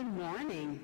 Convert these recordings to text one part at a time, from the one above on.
Good morning.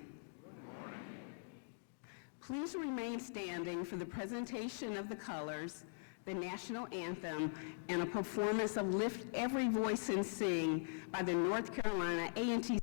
Please remain standing for the presentation of the colors, the national anthem, and a performance of Lift Every Voice and Sing by the North Carolina A&T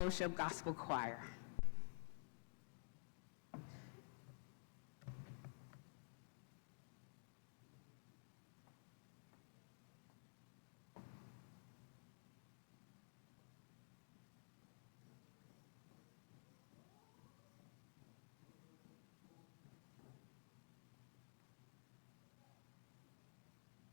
Fellowship Gospel Choir.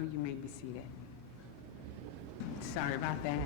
Oh, you may be seated. Sorry about that.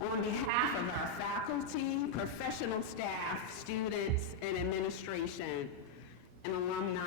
On behalf of our faculty, professional staff, students, and administration, and alumni,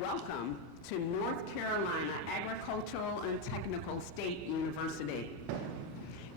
welcome to North Carolina Agricultural and Technical State University.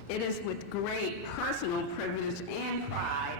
It is with great personal privilege and pride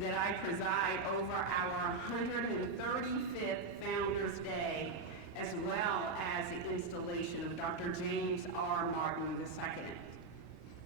that I preside over our 135th Founders Day, as well as the installation of Dr. James R. Martin II,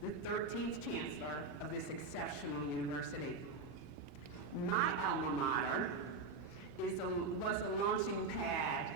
the 13th Chancellor of this exceptional university. My alma mater was a launching pad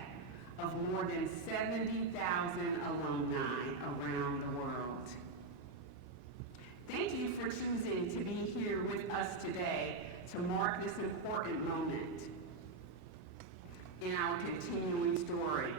of more than 70,000 alumni around the world. Thank you for choosing to be here with us today to mark this important moment in our continuing story.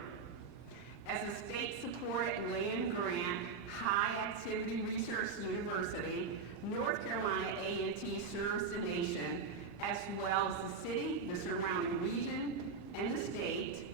As a state-supported land-grant, high-activity research university, North Carolina A&T serves the nation, as well as the city, the surrounding region, and the state,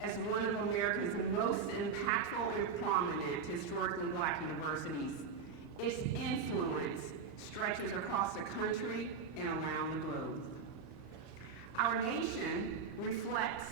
as one of America's most impactful and prominent historically Black universities. Its influence stretches across the country and around the globe. Our nation reflects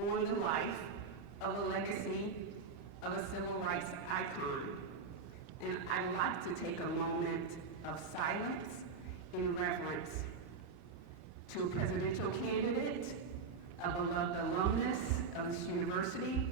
on the life of a legacy of a civil rights icon. And I'd like to take a moment of silence in reverence to a presidential candidate, a beloved alumnus of this university.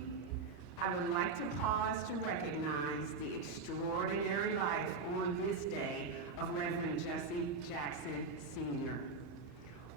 I would like to pause to recognize the extraordinary life on this day of Reverend Jesse Jackson Sr.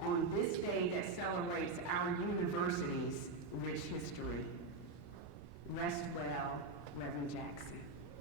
On this day that celebrates our university's rich history. Rest well, Reverend Jackson.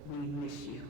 We miss you.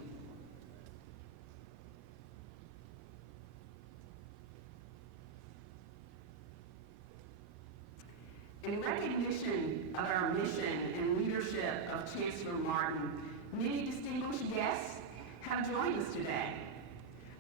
In recognition of our mission and leadership of Chancellor Martin, many distinguished guests have joined us today.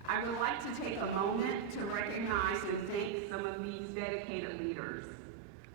I would like to take a moment to recognize and thank some of these dedicated leaders.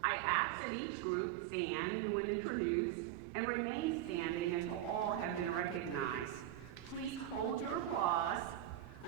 I ask that each group stand when introduced and remain standing until all have been recognized. Please hold your applause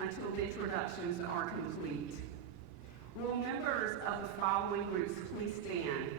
until the introductions are complete. Will members of the following groups please stand?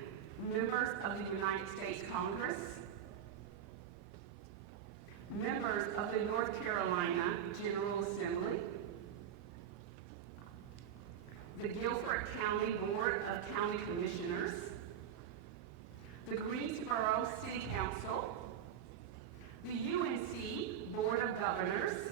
Members of the United States Congress, members of the North Carolina General Assembly, the Guilford County Board of County Commissioners, the Greensboro City Council, the UNC Board of Governors,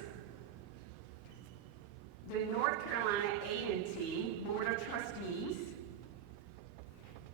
the North Carolina A&T Board of Trustees,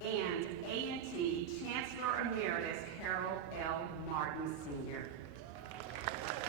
and A&T Chancellor Emeritus Harold L. Martin Sr.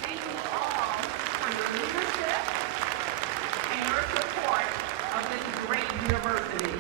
Thank you all for your leadership and your support of this great university.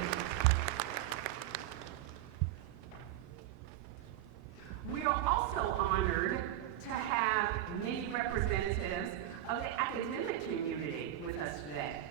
We are also honored to have many representatives of the academic community with us today.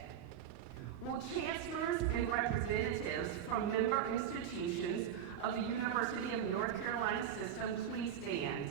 Will chancellors and representatives from member institutions of the University of North Carolina system please stand?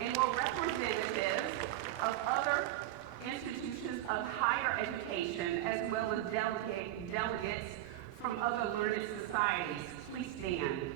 And will representatives of other institutions of higher education, as well as delegates from other learned societies, please stand.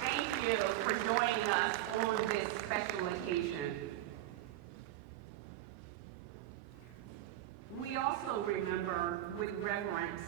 Thank you for joining us on this special occasion. We also remember with reverence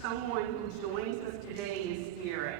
someone who joins us today in spirit,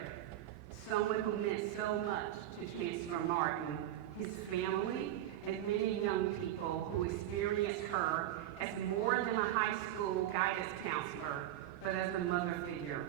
someone who meant so much to Chancellor Martin, his family, and many young people who experienced her as more than a high school guidance counselor, but as a mother figure.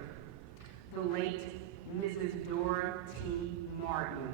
The late Mrs. Dora T. Martin,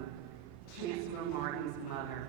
Chancellor Martin's mother.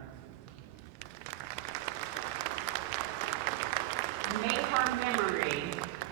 May her memory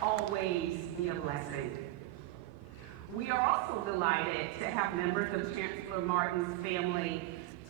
always be a blessing. We are also delighted to have members of Chancellor Martin's family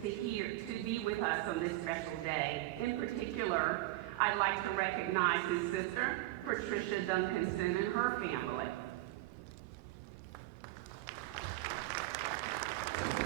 to be with us on this special day. In particular, I'd like to recognize his sister, Patricia Duncanson, and her family.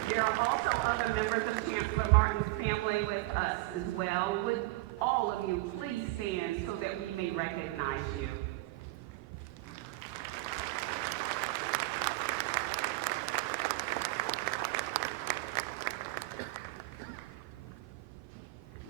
There are also other members of Chancellor Martin's family with us as well. Would all of you please stand so that we may recognize you?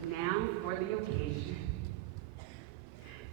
Now for the occasion.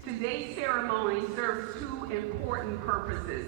Today's ceremony serves two important purposes.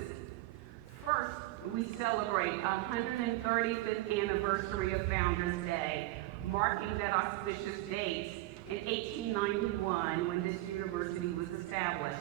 First, we celebrate 135th anniversary of Founders Day, marking that auspicious date in 1891 when this university was established.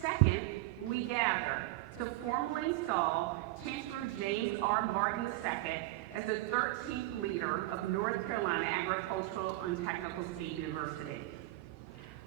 Second, we gather to formally install Chancellor James R. Martin II as the 13th leader of North Carolina Agricultural and Technical State University.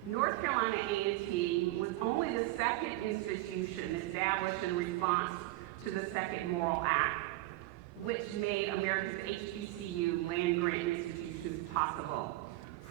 North Carolina A&T was only the second institution established in response to the Second Morrill Act, which made America's HBCU land-grant institutions possible.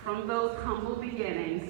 From those humble beginnings,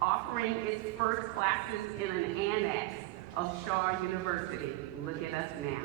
offering its first classes in an annex of Shaw University. Look at us now.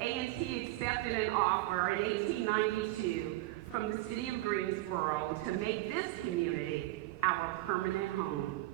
A&T accepted an offer in 1892 from the city of Greensboro to make this community our permanent home.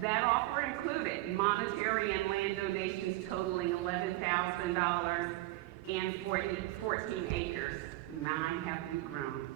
That offer included monetary and land donations totaling $11,000 and 14 acres. 9 have we grown.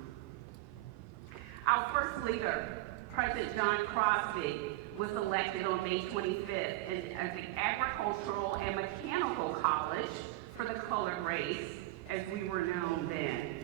Our first leader, President John Crosby, was elected on May 25th as the Agricultural and Mechanical College for the colored race, as we were known then.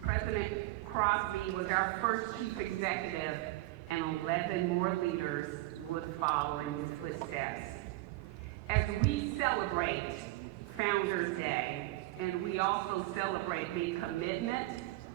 President Crosby was our first chief executive, and 11 more leaders would follow in his footsteps. As we celebrate Founders Day, and we also celebrate the commitment,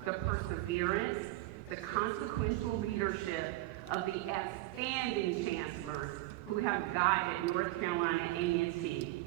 the perseverance, the consequential leadership of the outstanding chancellors who have guided North Carolina A&T.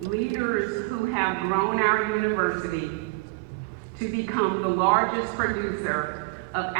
Leaders who have grown our university to become the largest producer of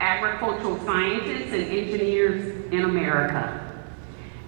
agricultural scientists and engineers in America,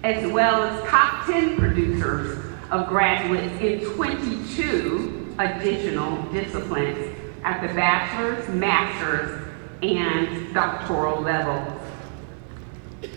as well as top 10 producers of graduates in 22 additional disciplines at the bachelor's, master's, and doctoral levels.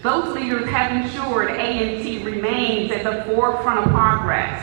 Those leaders have ensured A&T remains at the forefront of progress,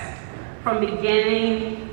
from becoming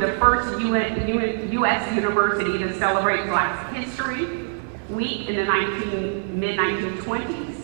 the first U.S. university to celebrate Black History Week in the mid-1920s,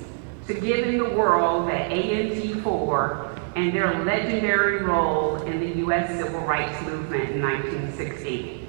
to giving the world the A&T 4 and their legendary role in the U.S. Civil Rights Movement in 1960.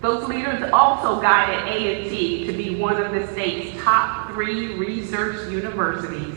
Those leaders also guided A&T to be one of the state's top 3 research universities,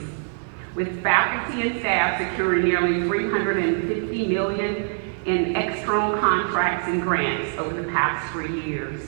with faculty and staff securing nearly $350 million in external contracts and grants over the past 3 years.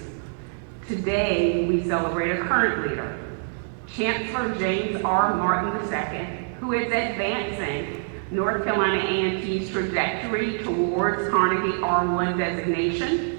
Today, we celebrate a current leader, Chancellor James R. Martin II, who is advancing North Carolina A&T's trajectory towards Carnegie R1 designation,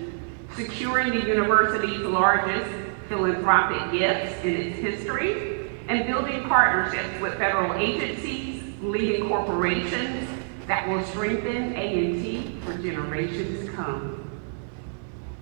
securing the university's largest philanthropic gifts in its history, and building partnerships with federal agencies, leading corporations that will strengthen A&T for generations to come.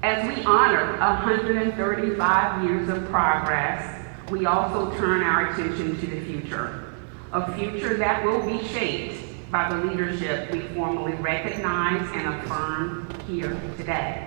As we honor 135 years of progress, we also turn our attention to the future, a future that will be shaped by the leadership we formally recognize and affirm here today.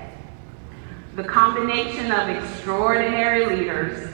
The combination of extraordinary leaders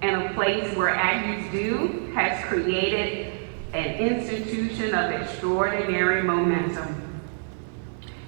and a place where Aggies do has created an institution of extraordinary momentum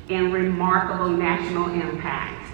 and remarkable national impact.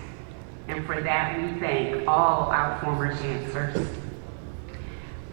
And for that, we thank all our former chancellors.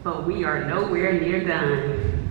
But we are nowhere near done.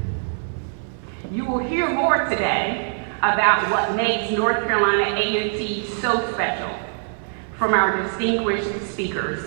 You will hear more today about what makes North Carolina A&T so special from our distinguished speakers.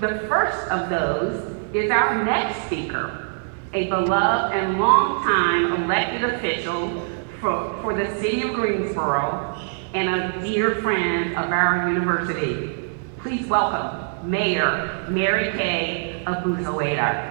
The first of those is our next speaker, a beloved and longtime elected official for the city of Greensboro, and a dear friend of our university. Please welcome Mayor Mary Kay Abuzoeda.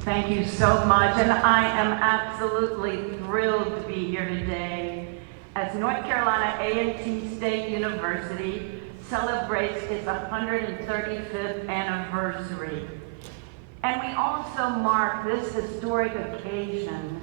Thank you so much, and I am absolutely thrilled to be here today as North Carolina A&T State University celebrates its 135th anniversary. And we also mark this historic occasion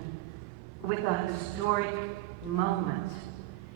with a historic moment,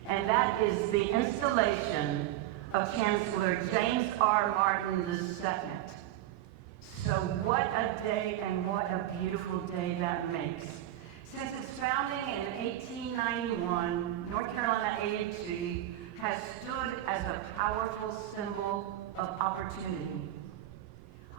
and that is the installation of Chancellor James R. Martin II. So what a day and what a beautiful day that makes. Since its founding in 1891, North Carolina A&T has stood as a powerful symbol of opportunity.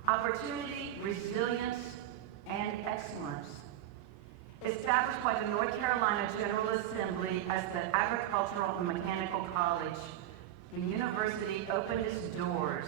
Opportunity, resilience, and excellence. Established by the North Carolina General Assembly as the Agricultural and Mechanical College, the university opened its doors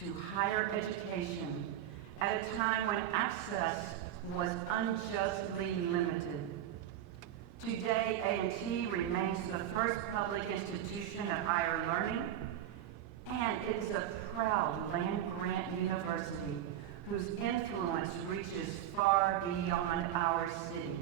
to higher education at a time when access was unjustly limited. Today, A&T remains the first public institution of higher learning, and it is a proud land-grant university whose influence reaches far beyond our city.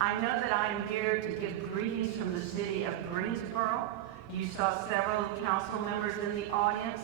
I know that I am here to give greetings from the city of Greensboro. You saw several council members in the audience.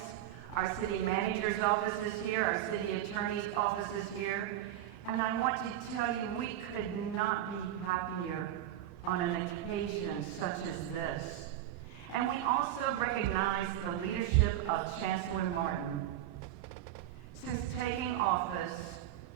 Our city manager's office is here, our city attorney's office is here, and I want to tell you we could not be happier on an occasion such as this. And we also recognize the leadership of Chancellor Martin. Since taking office,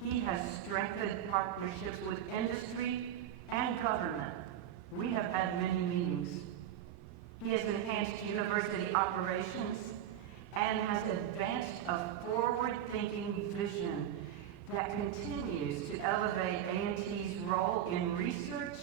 he has strengthened partnerships with industry and government. We have had many meetings. He has enhanced university operations and has advanced a forward-thinking vision that continues to elevate A&T's role in research,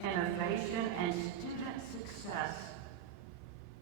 innovation, and student success.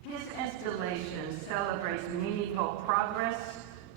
His installation celebrates meaningful progress,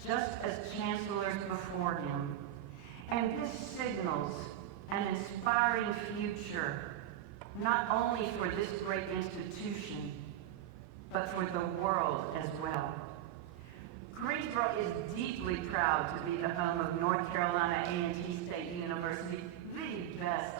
just as chancellors before him. And this signals an inspiring future, not only for this great institution, but for the world as well. Greensboro is deeply proud to be the home of North Carolina A&T State University, the best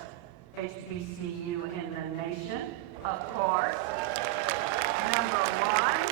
HBCU in the nation, of course. Number one.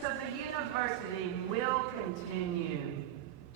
So the university will continue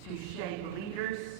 to shape leaders,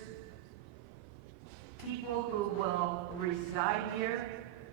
people who will reside here,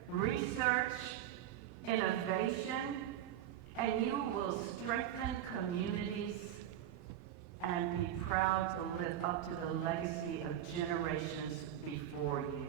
research, innovation, and you will strengthen communities and be proud to live up to the legacy of generations before you.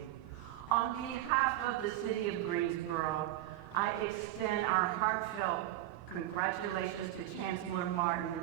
On behalf of the city of Greensboro, I extend our heartfelt congratulations to Chancellor Martin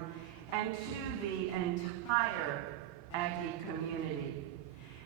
and to the entire Aggie community.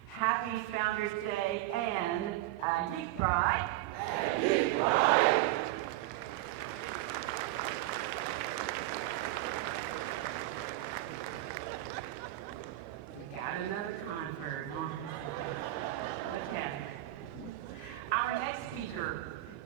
Happy Founders Day and Aggie Pride. Aggie Pride. Another convert. Okay. Our next speaker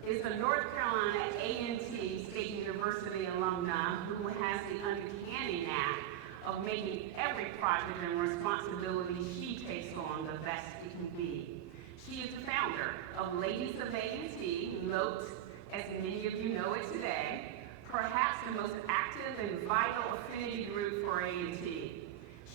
is a North Carolina A&T State University alumna who has the uncanny knack of making every project and responsibility she takes on the best it can be. She is the founder of Ladies of A&T, LOTE, as many of you know it today, perhaps the most active and vital affinity group for A&T.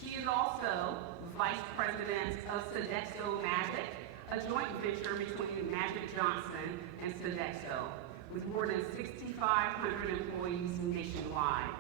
She is also Vice President of Sodexo Magic, a joint venture between Magic Johnson and Sodexo, with more than 6,500 employees nationwide.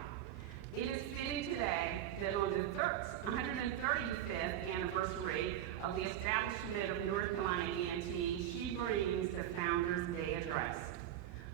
It is fitting today that on the 135th anniversary of the establishment of North Carolina A&T, she brings the Founders Day Address.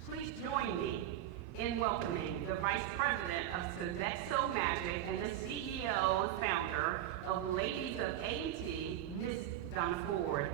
Please join me in welcoming the Vice President of Sodexo Magic and the CEO and founder of Ladies of A&T, Ms. Donna Ford.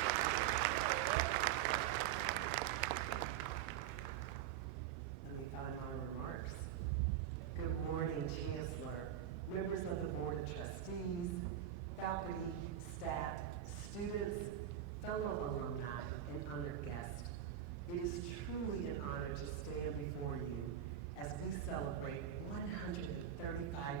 celebrate 135th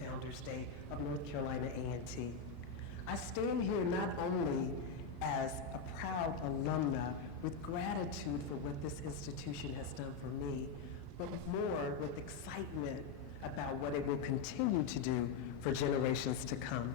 Founders Day of North Carolina A&T. I stand here not only as a proud alumna with gratitude for what this institution has done for me, but more with excitement about what it will continue to do for generations to come.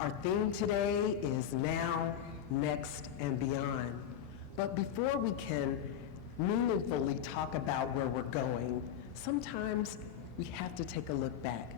Our theme today is now, next, and beyond. But before we can meaningfully talk about where we're going, sometimes we have to take a look back.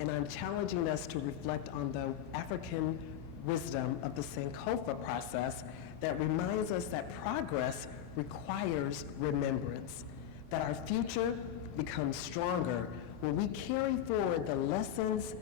And I'm challenging us to reflect on the African wisdom of the Sankofa process that reminds us that progress requires remembrance, that our future becomes stronger when we carry forward the lessons,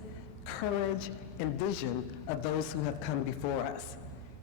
courage, and vision of those who have come before us.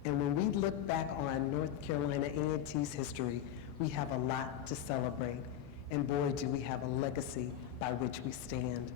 And when we look back on North Carolina A&T's history, we have a lot to celebrate. And boy, do we have a legacy by which we stand.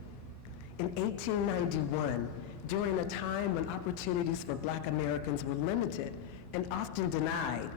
In 1891, during a time when opportunities for Black Americans were limited and often denied,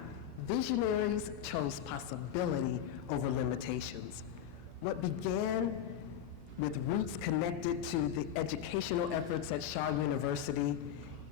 visionaries chose possibility over limitations. What began with roots connected to the educational efforts at Shaw University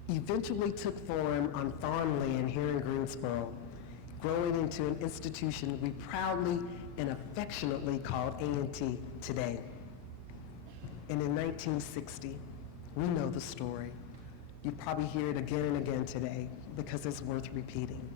eventually took form on farmland here in Greensboro, growing into an institution we proudly and affectionately call A&T today. And in 1960, we know the story. You probably hear it again and again today because it's worth repeating.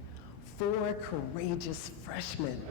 4 courageous freshmen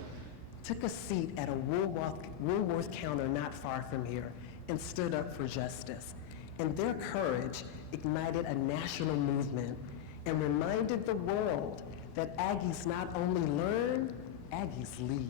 took a seat at a Woolworth counter not far from here and stood up for justice. And their courage ignited a national movement and reminded the world that Aggies not only learn, Aggies lead.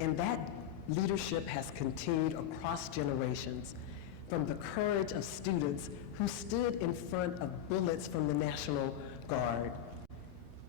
And that leadership has continued across generations, from the courage of students who stood in front of bullets from the National Guard,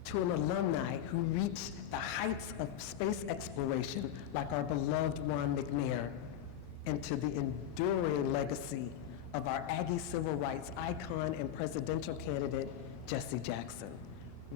to an alumni who reached the heights of space exploration like our beloved Juan McNair, and to the enduring legacy of our Aggie civil rights icon and presidential candidate, Jesse Jackson.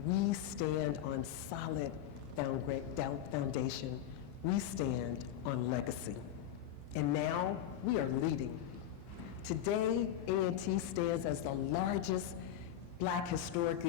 We stand on solid foundation. We stand on legacy. And now we are leading. Today, A&T stands as the largest Black historic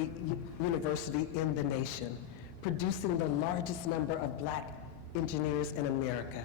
university in the nation, producing the largest number of Black engineers in America,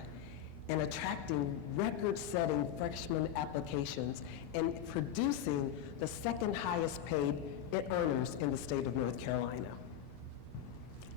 and attracting record-setting freshman applications, and producing the second highest paid earners in the state of North Carolina.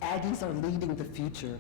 Aggies are leading the future.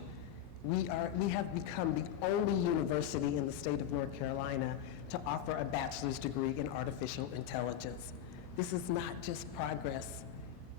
We have become the only university in the state of North Carolina to offer a bachelor's degree in artificial intelligence. This is not just progress,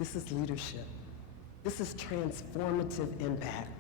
this is leadership. This is transformative impact.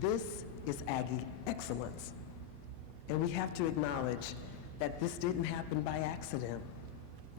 This is Aggie excellence. And we have to acknowledge that this didn't happen by accident.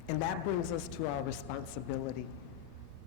And that brings us to our responsibility.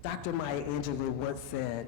Dr. Maya Angelou once said,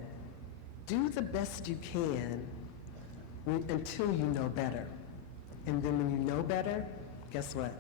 "Do the best you can until you know better. And then when you know better, guess what?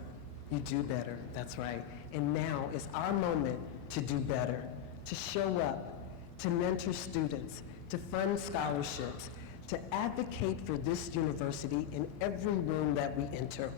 You do better." That's right. And now is our moment to do better, to show up, to mentor students, to fund scholarships, to advocate for this university in every room that we enter,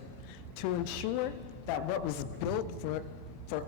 to ensure that what was built for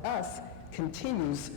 us continues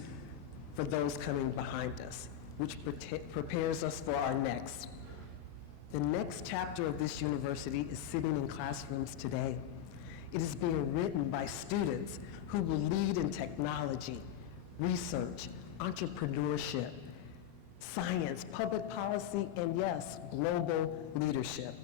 for those coming behind us, which prepares us for our next. The next chapter of this university is sitting in classrooms today. It is being written by students who will lead in technology, research, entrepreneurship, science, public policy, and yes, global leadership.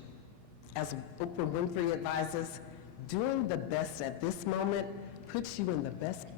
As Oprah Winfrey advises, doing the best at this moment puts you in the best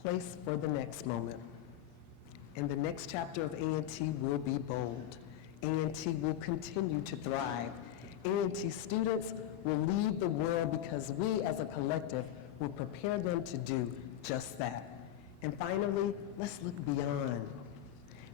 place for the next moment. And the next chapter of A&T will be bold. A&T will continue to thrive. A&T students will lead the world because we as a collective will prepare them to do just that. And finally, let's look beyond.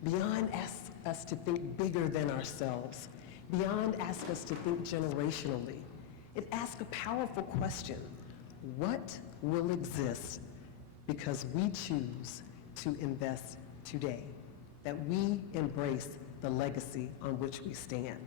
Beyond asks us to think bigger than ourselves. Beyond asks us to think generationally. It asks a powerful question. What will exist because we choose to invest today? That we embrace the legacy on which we stand.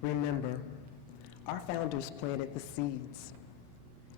Remember, our founders planted the seeds.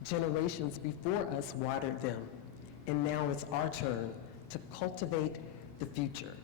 Generations before us watered them, and now it's our turn to cultivate the future.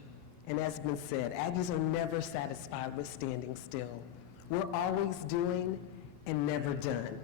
And as has been said, Aggies are never satisfied with standing still. We're always doing and never done.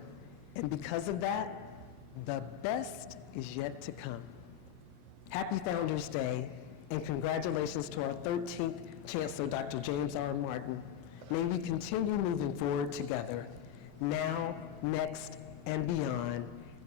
And because of that, the best is yet to come. Happy Founders Day, and congratulations to our 13th Chancellor, Dr. James R. Martin. May we continue moving forward together, now, next, and beyond.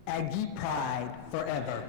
Aggie pride forever.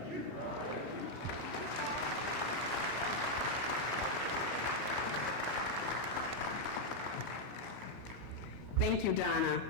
Thank you, Donna.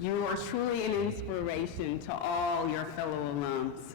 You are truly an inspiration to all your fellow alums.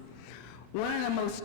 One of the most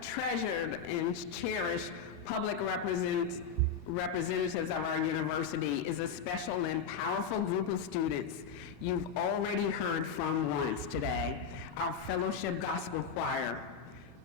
treasured and cherished public representatives of our university is a special and powerful group of students you've already heard from once today, our Fellowship Gospel Choir.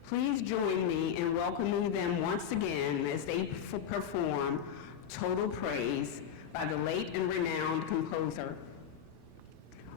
Please join me in welcoming them once again as they perform Total Praise by the late and renowned composer,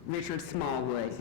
Richard Smallwood.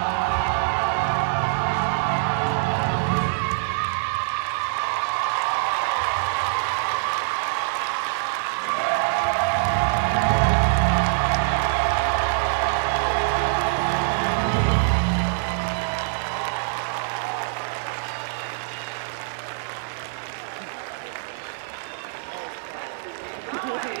Cohen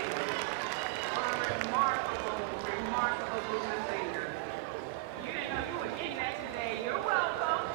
for a remarkable group of singers. You didn't know you were getting that today. You're welcome.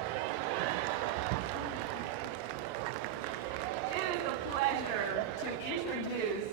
It is a pleasure to introduce,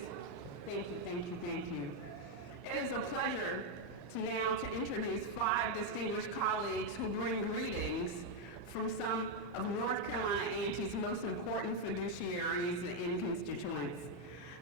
thank you. It is a pleasure to introduce 5 distinguished colleagues who bring greetings from some of North Carolina A&T's most important fiduciaries and constituents.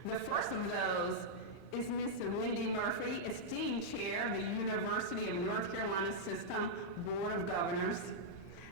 The first of those is Ms. Wendy Murphy, esteemed chair of the University of North Carolina System Board of Governors.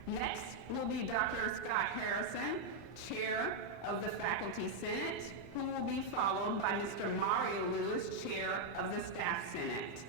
Next will be Dr. Scott Harrison, chair of the Faculty Senate, who will be followed by Mr. Mario Lewis, chair of the Staff Senate.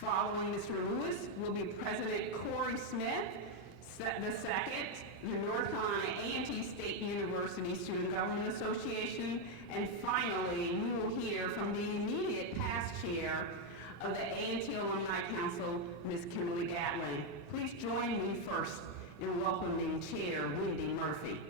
Following Mr. Lewis will be President Corey Smith, the second, the North Carolina A&T State University Student Government Association, and finally, we will hear from the immediate past chair of the A&T Alumni Council, Ms. Kimberly Gatlin. Please join me first in welcoming Chair Wendy Murphy.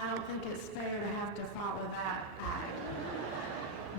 I don't think it's fair to have to follow that act.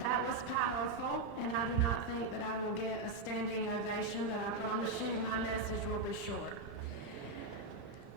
That was powerful, and I do not think that I will get a standing ovation, but I promise you my message will be short.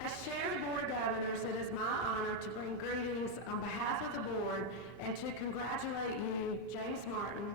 As Chair of the Board of Governors, it is my honor to bring greetings on behalf of the Board and to congratulate you, James Martin,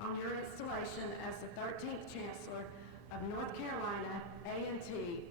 on your installation as the 13th Chancellor of North Carolina A&T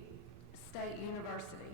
State University.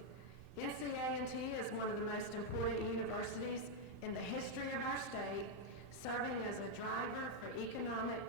NCA&T is one of the most important universities in the history of our state, serving as a driver for economic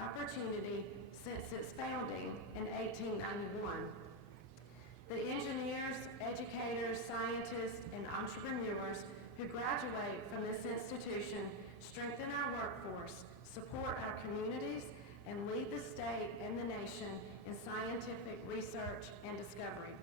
opportunity since its founding in 1891. The engineers, educators, scientists, and entrepreneurs who graduate from this institution strengthen our workforce, support our communities, and lead the state and the nation in scientific research and discovery.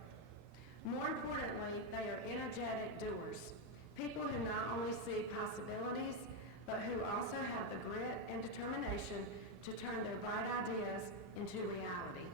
More importantly, they are energetic doers, people who not only see possibilities, but who also have the grit and determination to turn their bright ideas into reality.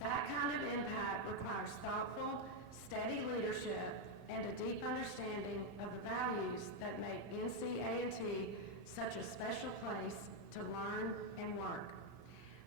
That kind of impact requires thoughtful, steady leadership and a deep understanding of the values that make NCA&T such a special place to learn and work.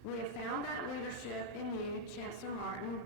We have found that leadership in you, Chancellor Martin.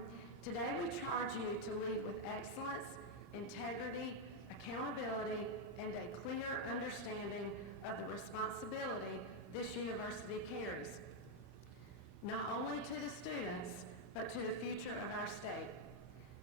Today we charge you to lead with excellence, integrity, accountability, and a clear understanding of the responsibility this university carries, not only to the students, but to the future of our state.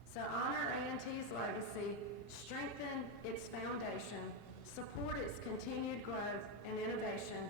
So honor A&T's legacy, strengthen its foundation, support its continued growth and innovation,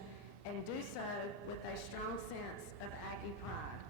and do so with a strong sense of Aggie pride.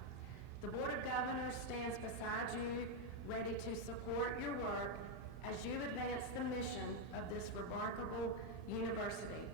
The Board of Governors stands beside you, ready to support your work as you advance the mission of this remarkable university.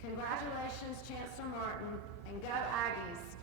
Congratulations, Chancellor Martin, and go Aggies!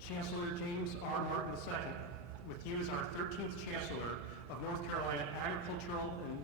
Chancellor James R. Martin II, with you as our 13th Chancellor of North Carolina Agricultural and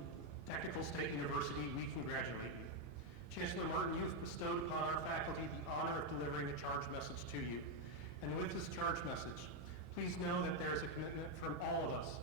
Technical State University, we congratulate you. Chancellor Martin, you have bestowed upon our faculty the honor of delivering a charge message to you. And with this charge message, please know that there is a commitment from all of us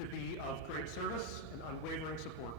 to be of great service and unwavering support.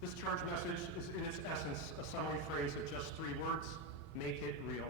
This charge message is in its essence a summary phrase of just 3 words: make it real.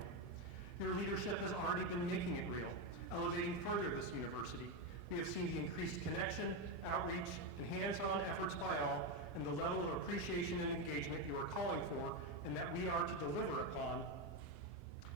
Your leadership has already been making it real, elevating further this university. We have seen the increased connection, outreach, and hands-on efforts by all, and the level of appreciation and engagement you are calling for and that we are to deliver upon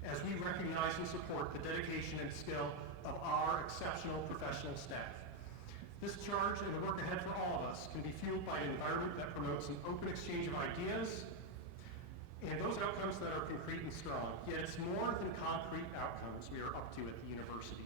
as we recognize and support the dedication and skill of our exceptional professional staff. This charge and the work ahead for all of us can be fueled by an environment that promotes an open exchange of ideas and those outcomes that are concrete and strong. Yet it's more than concrete outcomes we are up to at the university.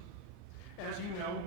As you know,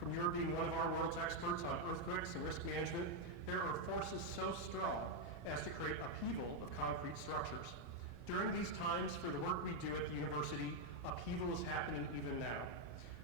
from your being one of our world's experts on earthquakes and risk management, there are forces so strong as to create upheaval of concrete structures. During these times, for the work we do at the university, upheaval is happening even now.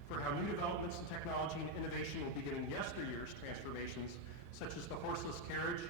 For how new developments in technology and innovation will be given yesteryear's transformations, such as the horseless carriage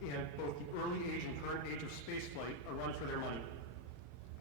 and both the early age and current age of spaceflight, are run for their money.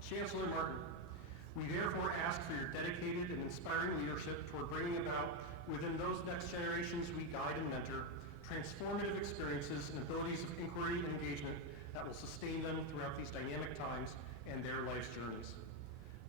Chancellor Martin, we therefore ask for your dedicated and inspiring leadership toward bringing about, within those next generations we guide and mentor, transformative experiences and abilities of inquiry and engagement that will sustain them throughout these dynamic times and their life's journeys.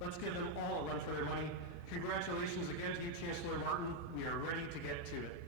Let's give them all a run for their money. Congratulations again to you, Chancellor Martin. We are ready to get to it.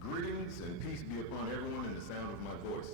Greetings and peace be upon everyone in the sound of my voice.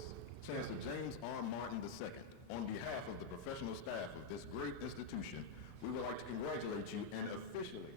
Chancellor James R. Martin II, on behalf of the professional staff of this great institution, we would like to congratulate you and officially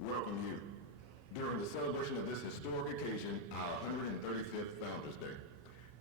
welcome you during the celebration of this historic occasion, our 135th Founders Day.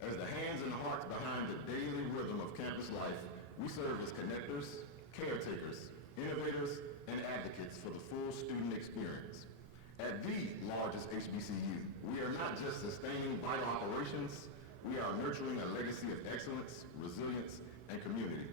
As the hands and hearts behind the daily rhythm of campus life, we serve as connectors, caretakers, innovators, and advocates for the full student experience. At the largest HBCU, we are not just sustaining vital operations, we are nurturing a legacy of excellence, resilience, and community.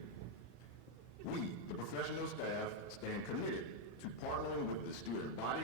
We, the professional staff, stand committed to partnering with the student body,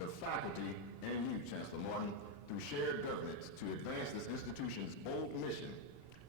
the faculty, and you, Chancellor Martin, through shared governance to advance this institution's bold mission.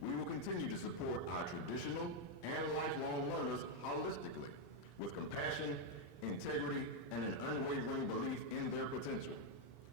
We will continue to support our traditional and lifelong learners holistically, with compassion, integrity, and an unwavering belief in their potential.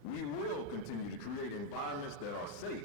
We will continue to create environments that are safe,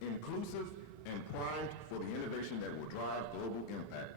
inclusive, and primed for the innovation that will drive global impact.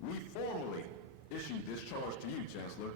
We formally issue this charge to you, Chancellor.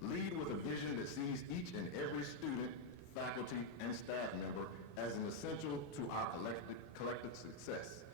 Lead with a vision that sees each and every student, faculty, and staff member as an essential to our collective success.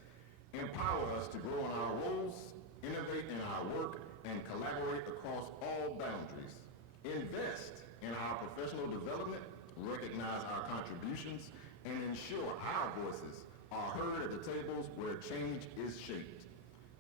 Empower us to grow in our roles, innovate in our work, and collaborate across all boundaries. Invest in our professional development, recognize our contributions, and ensure our voices are heard at the tables where change is shaped.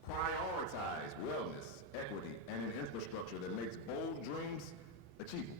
Prioritize wellness, equity, and an infrastructure that makes bold dreams achievable.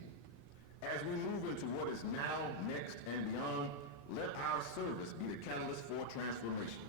As we move into what is now, next, and beyond, let our service be the catalyst for transformation.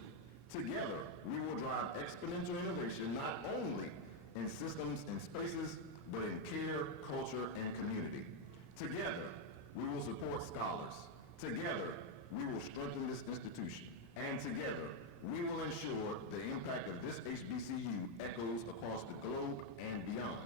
Together, we will drive exponential innovation not only in systems and spaces, but in care, culture, and community. Together, we will support scholars. Together, we will strengthen this institution. And together, we will ensure the impact of this HBCU echoes across the globe and beyond.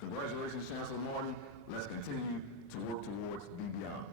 Congratulations, Chancellor Martin. Let's continue to work towards the beyond.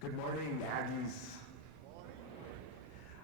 Good morning, Aggies.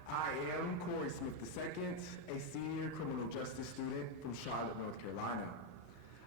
I am Corey Smith II, a senior criminal justice student from Charlotte, North Carolina.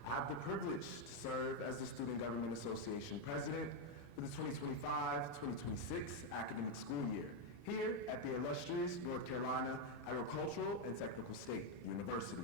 I have the privilege to serve as the Student Government Association President for the 2025-2026 academic school year here at the illustrious North Carolina Agricultural and Technical State University.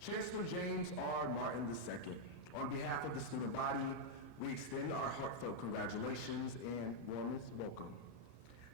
Chancellor James R. Martin II, on behalf of the student body, we extend our heartfelt congratulations and warmest welcome.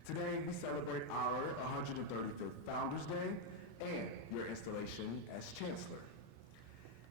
Today, we celebrate our 135th Founders Day and your installation as Chancellor.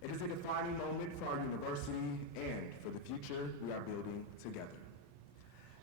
It is a defining moment for our university and for the future we are building together.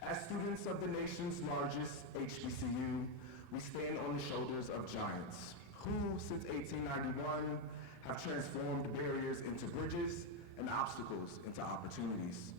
As students of the nation's largest HBCU, we stand on the shoulders of giants who, since 1891, have transformed barriers into bridges and obstacles into opportunities.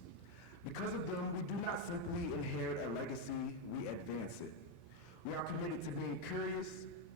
Because of them, we do not simply inherit a legacy, we advance it. We are committed to being curious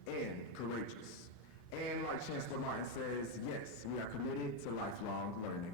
and courageous. And like Chancellor Martin says, yes, we are committed to lifelong learning.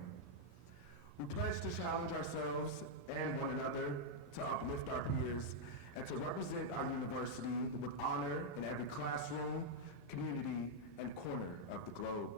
We pledge to challenge ourselves and one another, to uplift our peers, and to represent our university with honor in every classroom, community, and corner of the globe.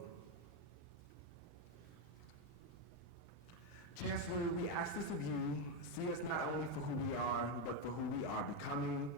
Chancellor, we ask this of you. See us not only for who we are, but for who we are becoming.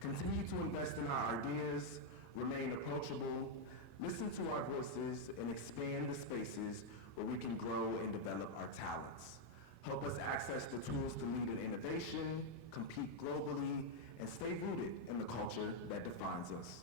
Continue to invest in our ideas, remain approachable, listen to our voices, and expand the spaces where we can grow and develop our talents. Help us access the tools to lead in innovation, compete globally, and stay rooted in the culture that defines us.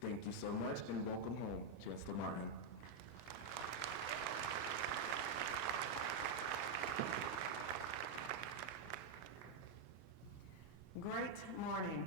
Thank you so much, and welcome home, Chancellor Martin. Great morning.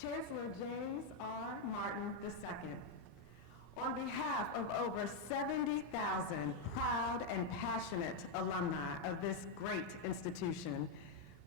Chancellor James R. Martin II, on behalf of over 70,000 proud and passionate alumni of this great institution,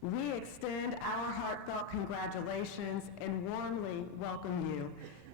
we extend our heartfelt congratulations and warmly welcome you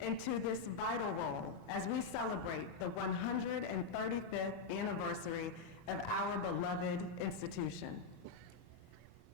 into this vital role as we celebrate the 135th anniversary of our beloved institution.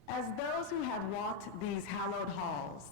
As those who have walked these hallowed halls,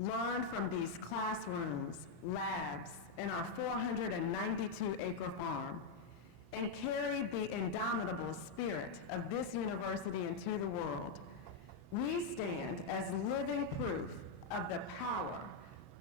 learned from these classrooms, labs, and our 492-acre farm, and carried the indomitable spirit of this university into the world, we stand as living proof of the power,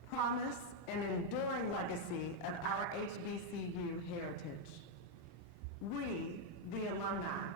promise, and enduring legacy of our HBCU heritage. We, the alumni,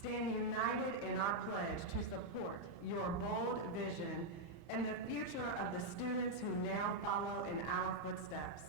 stand united in our pledge to support your bold vision and the future of the students who now follow in our footsteps.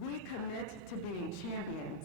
We commit to being champions,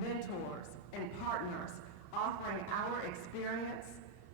mentors, and partners, offering our experience,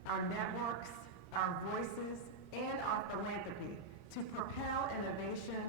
our networks, our voices, and our philanthropy to propel innovation,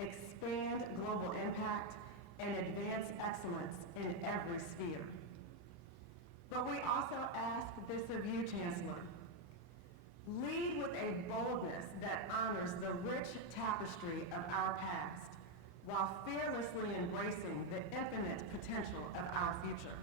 expand global impact, and advance excellence in every sphere. But we also ask this of you, Chancellor. Lead with a boldness that honors the rich tapestry of our past, while fearlessly embracing the infinite potential of our future.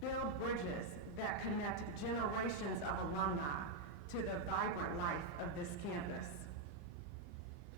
Build bridges that connect generations of alumni to the vibrant life of this campus.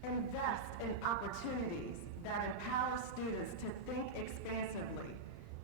Invest in opportunities that empower students to think expansively,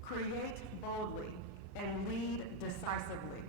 create boldly, and lead decisively.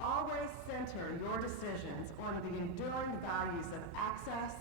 Always center your decisions on the enduring values of access,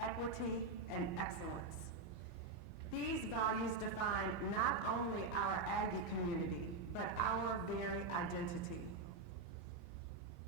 equity, and excellence. These values define not only our Aggie community, but our very identity.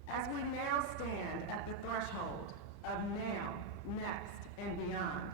As we now stand at the threshold of now, next, and beyond,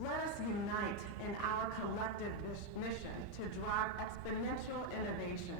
let us unite in our collective mission to drive exponential innovation,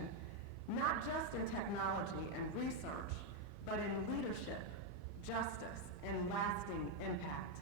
not just in technology and research, but in leadership, justice, and lasting impact.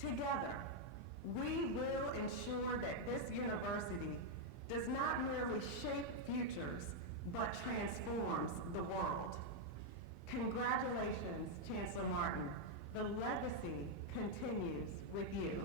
Together, we will ensure that this university does not merely shape futures, but transforms the world. Congratulations, Chancellor Martin. The legacy continues with you.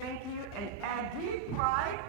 Thank you, and Aggie Pride.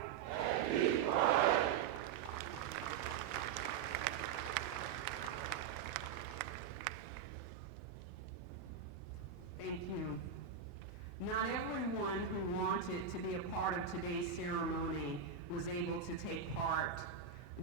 Aggie Pride. Thank you. Not everyone who wanted to be a part of today's ceremony was able to take part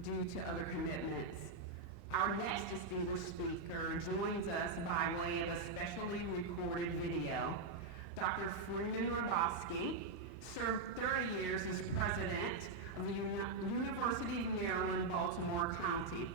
due to other commitments. Our next distinguished speaker joins us by way of a specially recorded video. Dr. Freeman Rabowski served 30 years as president of the University of Maryland, Baltimore County.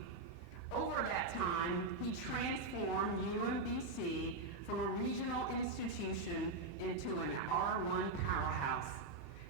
Over that time, he transformed UMBC from a regional institution into an R1 powerhouse.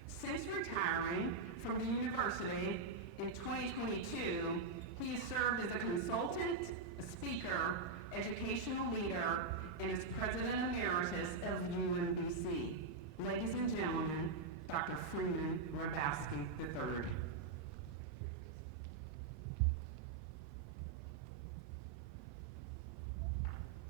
Since retiring from the university in 2022, he has served as a consultant, a speaker, educational leader, and is president emeritus of UMBC. Ladies and gentlemen, Dr. Freeman Rabowski III.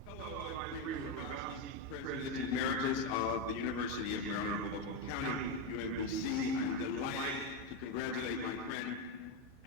Hello, I'm Freeman Rabowski, President Emeritus of the University of Maryland, Baltimore County, UMBC. I'm delighted to congratulate my friend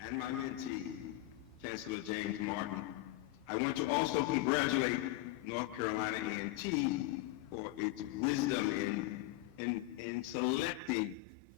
and my mentee, Chancellor James Martin. I want to also congratulate North Carolina A&T for its wisdom in selecting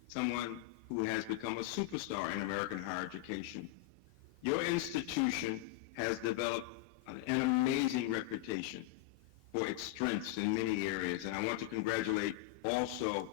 someone who has become a superstar in American higher education. Your institution has developed an amazing reputation for its strengths in many areas, and I want to congratulate also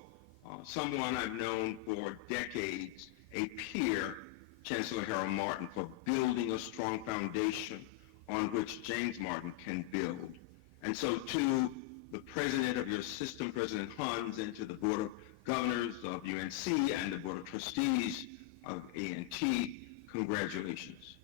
someone I've known for decades, a peer, Chancellor Harold Martin, for building a strong foundation on which James Martin can build. And so to the president of your system, President Huns, and to the Board of Governors of UNC and the Board of Trustees of A&T, congratulations.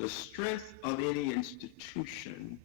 the strength of any institution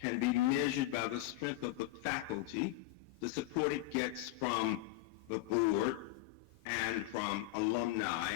can be measured by the strength of the faculty, the support it gets from the board and from alumni,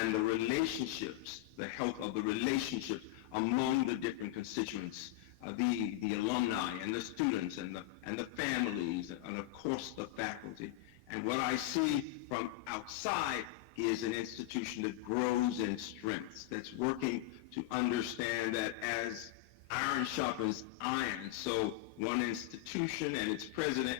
and the relationships, the health of the relationship among the different constituents, the alumni and the students and the families, and of course the faculty. And what I see from outside is an institution that grows in strengths, that's working to understand that as iron sharpens iron, so one institution and its president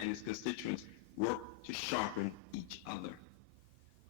and its constituents work to sharpen each other.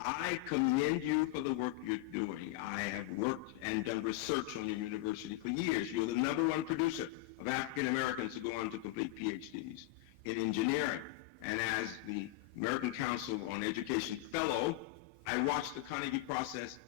I commend you for the work you're doing. I have worked and done research on your university for years. You're the #1 producer of African Americans who go on to complete PhDs in engineering. And as the American Council on Education Fellow, I watched the Carnegie process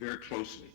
very closely.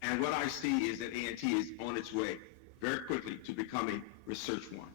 And what I see is that A&T is on its way very quickly to becoming Research One.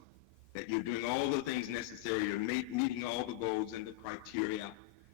That you're doing all the things necessary, you're meeting all the goals and the criteria,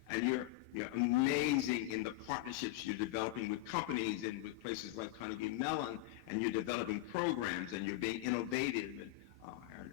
and you're amazing in the partnerships you're developing with companies and with places like Carnegie Mellon, and you're developing programs, and you're being innovative, and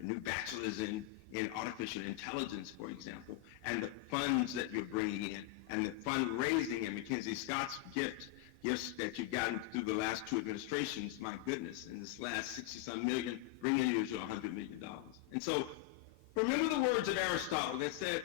new bachelors in artificial intelligence, for example, and the funds that you're bringing in, and the fundraising and Mackenzie Scott's gifts that you've gotten through the last 2 administrations, my goodness, and this last 60-some million, bringing you to $100 million. And so, remember the words of Aristotle that said,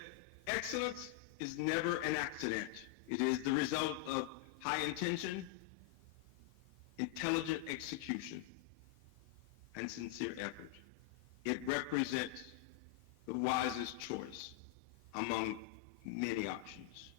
excellence is never an accident. It is the result of high intention, intelligent execution, and sincere effort. It represents the wisest choice among many options.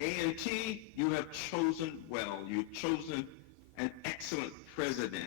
A&T, you have chosen well. You've chosen an excellent president.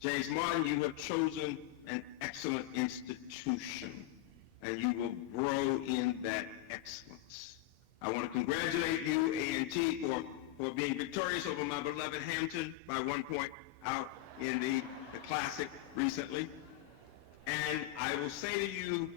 James Martin, you have chosen an excellent institution, and you will grow in that excellence. I want to congratulate you, A&T, for being victorious over my beloved Hampton by 1 point out in the Classic recently. And I will say to you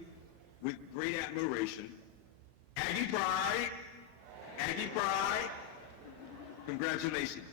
with great admiration, Aggie Pride, Aggie Pride, congratulations.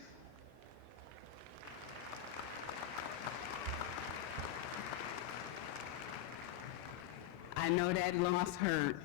I know that loss hurt.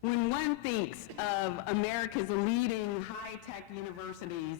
When one thinks of America's leading high-tech universities,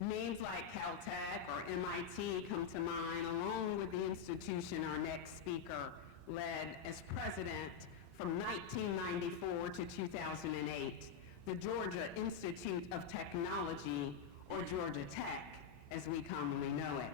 names like Caltech or MIT come to mind, along with the institution our next speaker led as president from 1994 to 2008, the Georgia Institute of Technology, or Georgia Tech, as we commonly know it.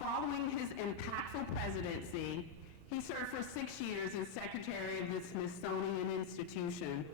Following his impactful presidency, he served for 6 years as secretary of the Smithsonian Institution.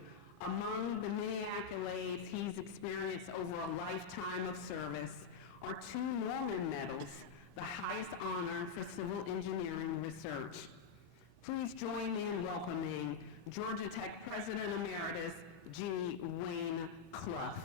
Among the many accolades he's experienced over a lifetime of service are 2 Norman Medals, the highest honor for civil engineering research. Please join me in welcoming Georgia Tech President Emeritus G. Wayne Clough.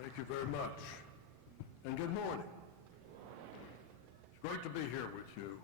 Thank you very much, and good morning. It's great to be here with you.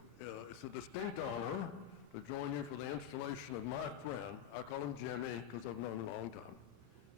It's a distinct honor to join you for the installation of my friend, I call him Jimmy because I've known him a long time,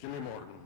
Jimmy Martin,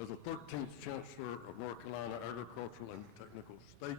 as the 13th Chancellor of North Carolina Agricultural and Technical State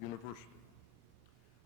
University.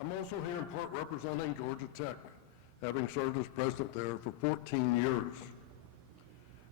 I'm also here in part representing Georgia Tech, having served as president there for 14 years.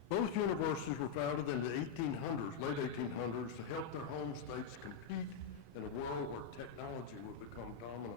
Both universities were founded in the 1800s, late 1800s, to help their home states compete in a world where technology would become dominant.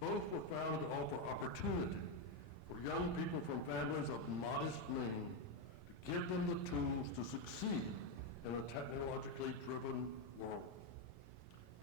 Both were founded to offer opportunity for young people from families of modest means to give them the tools to succeed in a technologically driven world.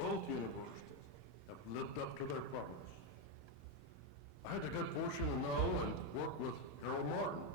Both universities have lived up to their promise. I had the good fortune to know and work with Harold Martin,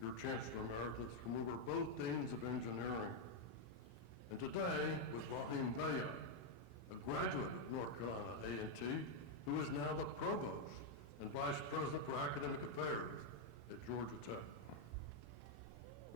your Chancellor Emeritus, from we were both deans of engineering. And today, with Rahim Baya, a graduate of North Carolina A&T, who is now the Provost and Vice President for Academic Affairs at Georgia Tech.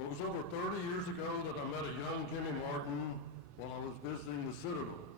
Well, it was over 30 years ago that I met a young Jimmy Martin while I was visiting the Citadel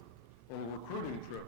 on a recruiting trip.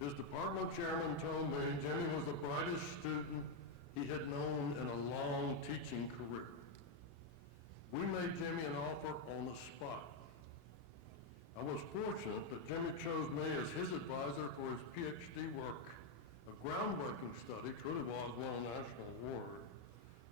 His department chairman told me Jimmy was the brightest student he had known in a long teaching career. We made Jimmy an offer on the spot. I was fortunate that Jimmy chose me as his advisor for his PhD work, a groundbreaking study, truly was, won a national award,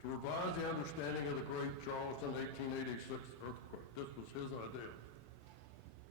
to revise the understanding of the great Charleston 1886 earthquake. This was his idea.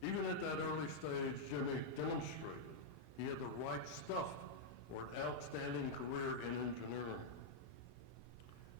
Even at that early stage, Jimmy demonstrated he had the right stuff for an outstanding career in engineering.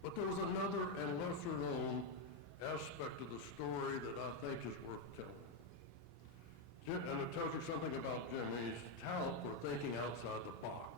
But there was another and lesser known aspect of the story that I think is worth telling. And it tells you something about Jimmy's talent for thinking outside the box.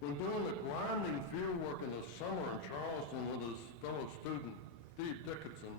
When doing the grinding field work in the summer in Charleston with his fellow student, Steve Dickinson,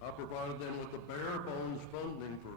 I provided them with the bare bones funding for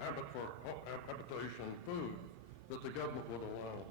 habitation food that the government would allow.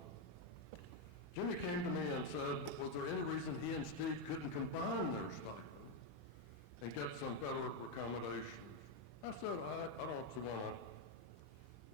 Jimmy came to me and said, was there any reason he and Steve couldn't combine their stipend and get some better accommodations? I said, I don't see why not.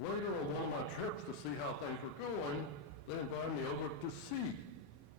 Later on one of my trips to see how things were going, they invited me over to see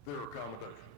their accommodation.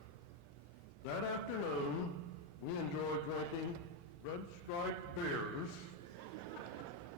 That afternoon, we enjoyed drinking red striped beers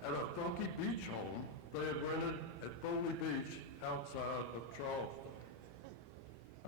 at a funky beach home they had rented at Foley Beach outside of Charleston.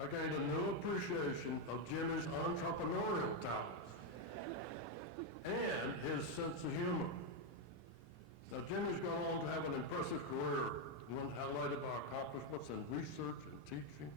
I gained a new appreciation of Jimmy's entrepreneurial talents and his sense of humor. Now, Jimmy's gone on to have an impressive career, one highlighted by accomplishments in research and teaching,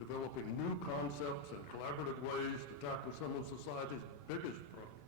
developing new concepts and collaborative ways to tackle some of society's biggest problems,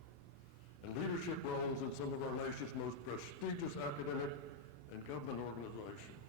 and leadership roles in some of our nation's most prestigious academic and government organizations.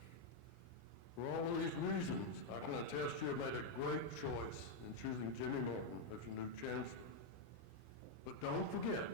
For all of these reasons, I can attest you have made a great choice in choosing Jimmy Martin as your new chancellor. But don't forget,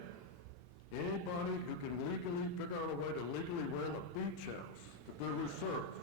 anybody who can legally figure out a way to legally rent a beach house to do research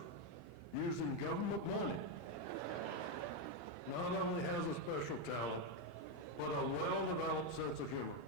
using government money not only has a special talent, but a well-developed sense of humor.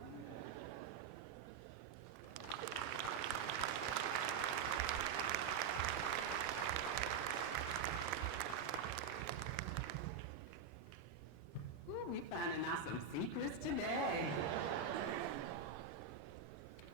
Ooh, we finding out some secrets today.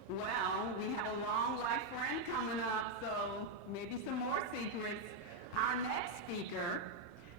Well, we have a long life friend coming up, so maybe some more secrets. Our next speaker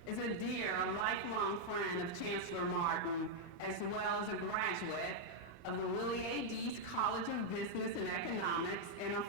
is a dear, lifelong friend of Chancellor Martin, as well as a graduate of the Willie A. Deese College of Business and Economics and a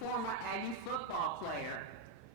former Aggie football player.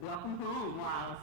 Welcome home, Wallace.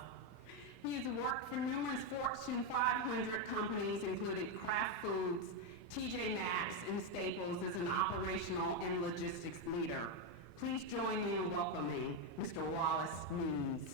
He has worked for numerous Fortune 500 companies, including Kraft Foods, TJ Maxx, and Staples, as an operational and logistics leader. Please join me in welcoming Mr. Wallace Means.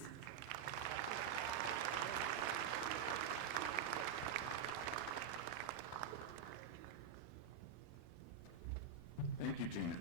Thank you, Gina.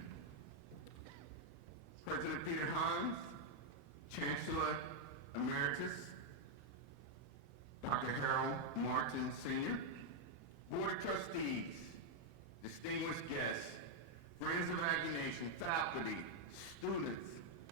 President Peter Hines, Chancellor Emeritus, Dr. Harold Martin Sr., Board of Trustees, distinguished guests, friends of Aggie Nation, faculty, students,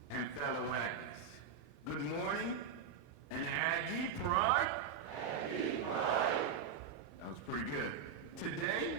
and fellow Aggies. Good morning, and Aggie Pride? Aggie Pride! That was pretty good. Today,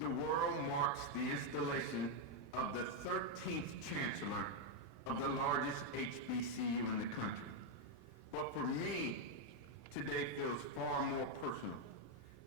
the world marks the installation of the 13th Chancellor of the largest HBCU in the country. But for me, today feels far more personal.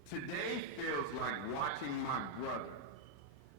Today feels like watching my brother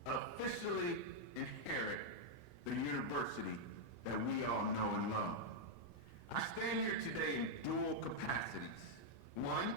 officially inherit the university that we all know and love. I stand here today in dual capacities. One,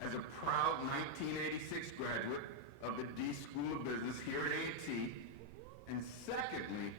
as a proud 1986 graduate of the Deese School of Business here at A&T, and secondly,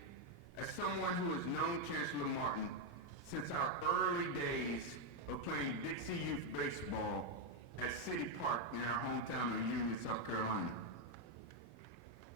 as someone who has known Chancellor Martin since our early days of playing Dixie Youth Baseball at City Park in our hometown of Union, South Carolina.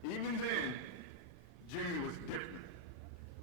Even then, Jimmy was different.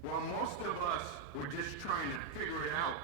While most of us were just trying to figure it out,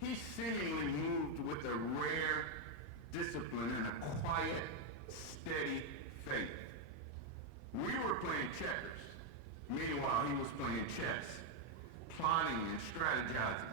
he seemingly moved with a rare discipline and a quiet, steady faith. We were playing checkers. Meanwhile, he was playing chess, plotting and strategizing.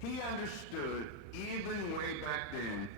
He understood, even way back then,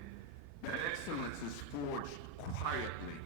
that excellence is forged quietly,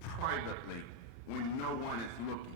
privately, when no one is looking.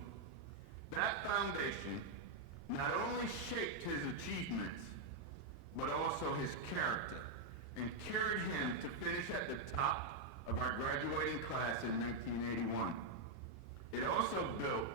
That foundation not only shaped his achievements, but also his character, and carried him to finish at the top of our graduating class in 1981. It also built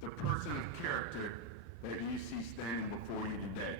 the person of character that you see standing before you today.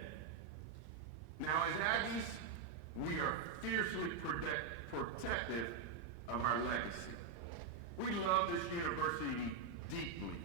Now, as Aggies, we are fiercely protective of our legacy. We love this university deeply.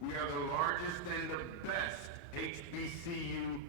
We are the largest and the best HBCU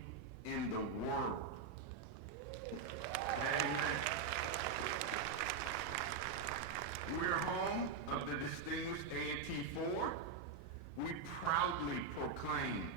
in the world. Amen. We're home of the distinguished A&T 4. We proudly proclaim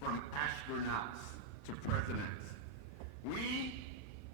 from astronauts to presidents. We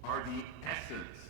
are the essence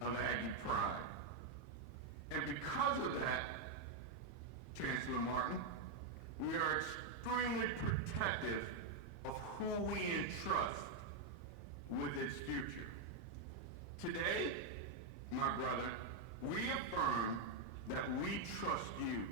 of Aggie pride. And because of that, Chancellor Martin, we are extremely protective of who we entrust with its future. Today, my brother, we affirm that we trust you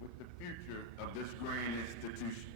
with the future of this grand institution.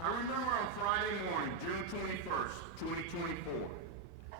I remember on Friday morning, June 21st, 2024,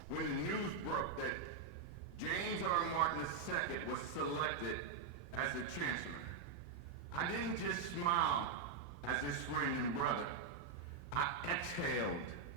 when the news broke that James R. Martin II was selected as the Chancellor. I didn't just smile as his friend and brother. I exhaled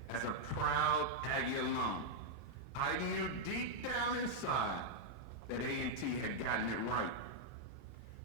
as a proud Aggie alum. I knew deep down inside that A&T had gotten it right.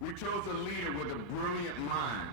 We chose a leader with a brilliant mind,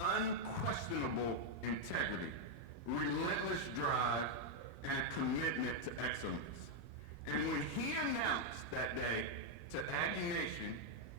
unquestionable integrity, relentless drive, and a commitment to excellence. And when he announced that day to Aggie Nation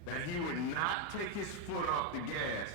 that he would not take his foot off the gas,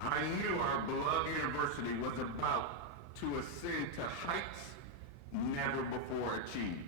I knew our beloved university was about to ascend to heights never before achieved.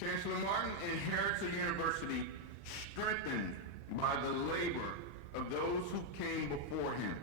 Chancellor Martin inherits a university strengthened by the labor of those who came before him.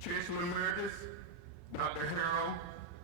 Chancellor Emeritus, Dr. Harold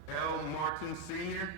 L. Martin Sr.,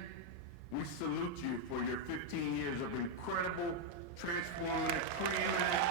we salute you for your 15 years of incredible, transformative, preeminent,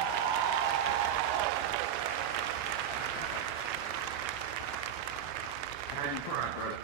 Aggie pride, brother.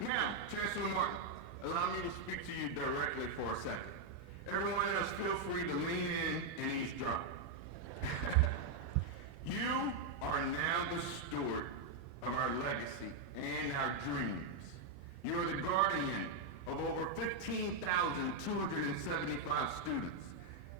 Now, Chancellor Martin, allow me to speak to you directly for a second. Everyone else, feel free to lean in and eavesdrop. You are now the steward of our legacy and our dreams. You are the guardian of over 15,275 students,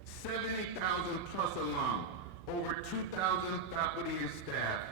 70,000 plus alum, over 2,000 faculty and staff,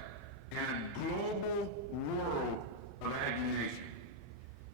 and a global world of Aggie Nation.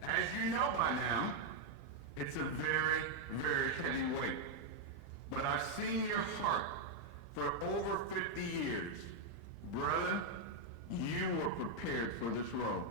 As you know by now, it's a very, very heavy weight. But I've seen your heart for over 50 years. Brother, you were prepared for this role.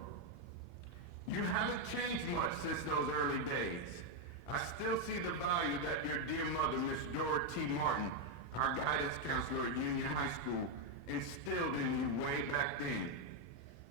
You haven't changed much since those early days. I still see the value that your dear mother, Miss Dora T. Martin, our guidance counselor at Union High School, instilled in you way back then.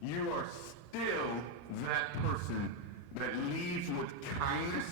You are still that person that leads with kindness,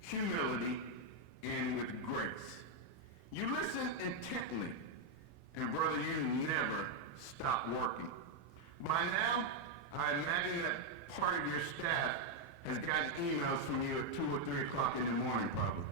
humility, and with grace. You listen intently, and brother, you never stop working. By now, I imagine that part of your staff has gotten emails from you at 2 or 3 o'clock in the morning, probably.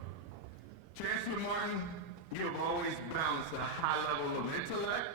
Chancellor Martin, you have always balanced a high level of intellect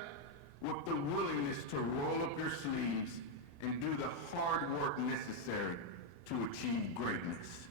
with the willingness to roll up your sleeves and do the hard work necessary to achieve greatness.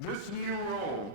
This new role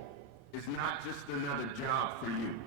is not just another job for you.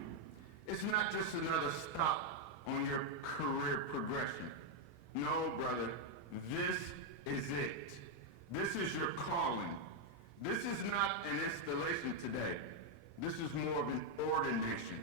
It's not just another stop on your career progression. No, brother, this is it. This is your calling. This is not an installation today. This is more of an ordination.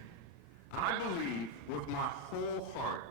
I believe with my whole heart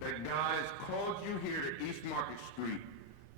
that God has called you here to East Market Street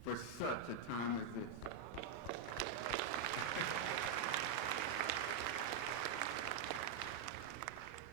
for such a time as this.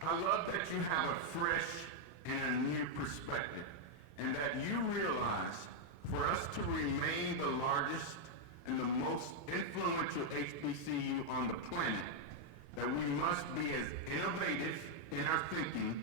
I love that you have a fresh and a new perspective, and that you realize for us to remain the largest, and the most influential HBCU on the planet, that we must be as innovative in our thinking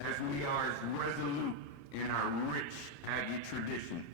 as we are as resolute in our rich Aggie traditions.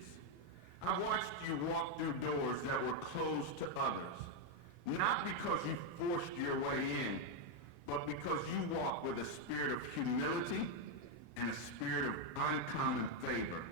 I've watched you walk through doors that were closed to others, not because you forced your way in, but because you walk with a spirit of humility and a spirit of uncommon favor,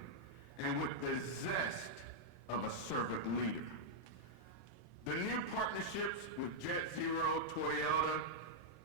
and with the zest of a servant leader. The new partnerships with Jet Zero, Toyota,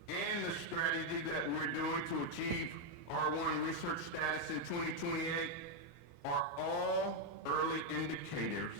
and the strategy that we're doing to achieve R1 research status in 2028 are all early indicators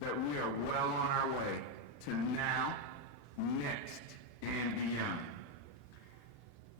that we are well on our way to now, next, and beyond.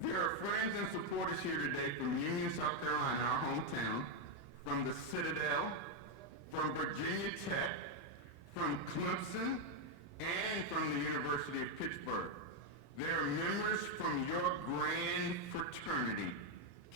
There are friends and supporters here today from Union, South Carolina, our hometown, from the Citadel, from Virginia Tech, from Clemson, and from the University of Pittsburgh. There are members from your grand fraternity,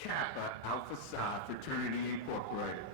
Kappa Alpha Psi Fraternity Incorporated.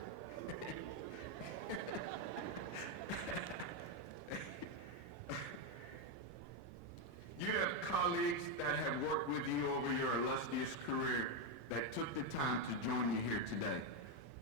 You have colleagues that have worked with you over your illustrious career that took the time to join you here today,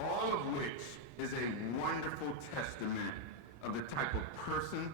all of which is a wonderful testament of the type of person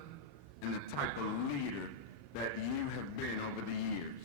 and the type of leader that you have been over the years.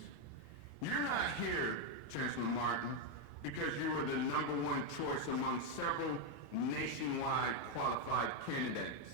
You're not here, Chancellor Martin, because you were the #1 choice among several nationwide qualified candidates.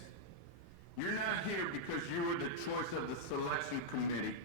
You're not here because you were the choice of the selection committee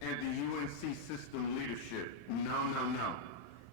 and the UNC system leadership. No, no, no.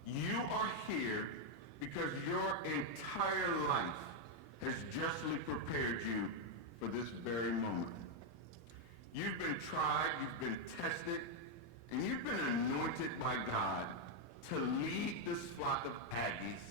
You are here because your entire life has justly prepared you for this very moment. You've been tried, you've been tested, and you've been anointed by God to lead this flock of Aggies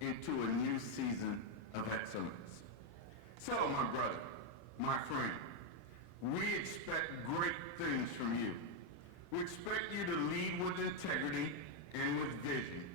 into a new season of excellence. So, my brother, my friend, we expect great things from you. We expect you to lead with integrity and with vision.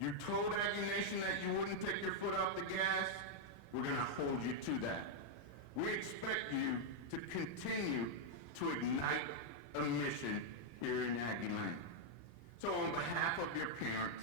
You told Aggie Nation that you wouldn't take your foot off the gas. We're going to hold you to that. We expect you to continue to ignite a mission here in Aggie Lane. So on behalf of your parents,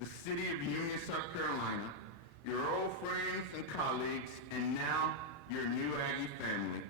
the city of Union, South Carolina, your old friends and colleagues, and now your new Aggie family,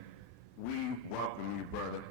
we welcome you, brother.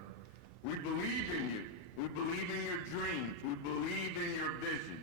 We believe in you. We believe in your dreams. We believe in your vision.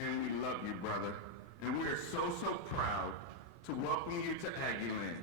And we love you, brother. And we are so, so proud to welcome you to Aggie Land.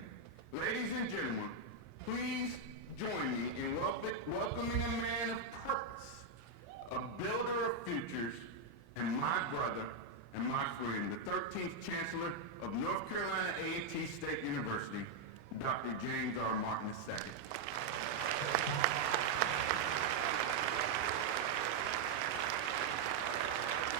Ladies and gentlemen, please join me in welcoming a man of purpose, a builder of futures, and my brother and my friend, the 13th Chancellor of North Carolina A&T State University, Dr. James R. Martin II.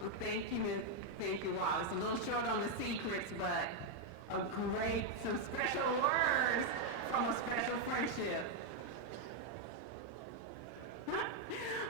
Well, thank you, Wallace. A little short on the secrets, but some special words from a special friendship.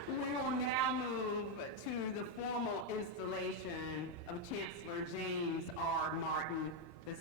We will now move to the formal installation of Chancellor James R. Martin II.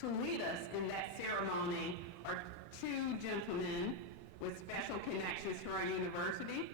To lead us in that ceremony are two gentlemen with special connections to our university.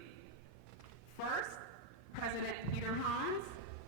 First, President Peter Hans,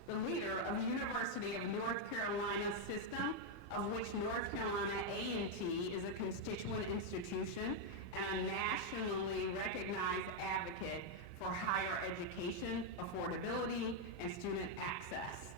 the leader of the University of North Carolina system, of which North Carolina A&T is a constituent institution and a nationally recognized advocate for higher education, affordability, and student access.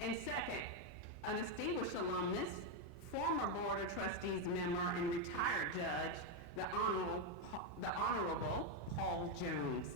And second, a distinguished alumnus, former Board of Trustees member and retired judge, the Honorable Paul Jones,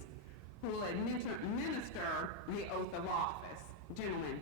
who will administer the oath of office. Gentlemen.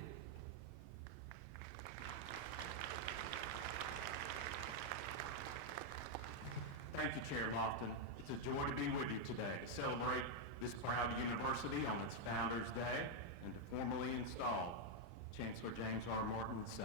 Thank you, Chair Lofton. It's a joy to be with you today to celebrate this proud university on its Founders Day and to formally install Chancellor James R. Martin II.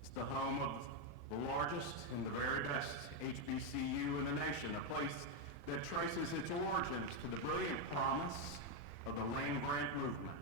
It's the home of the largest and the very best HBCU in the nation, a place that traces its origins to the brilliant promise of the land-grant movement.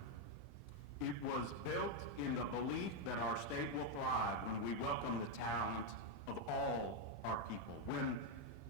It was built in the belief that our state will thrive when we welcome the talent of all our people, when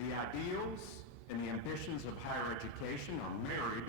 the ideals and the ambitions of higher education are married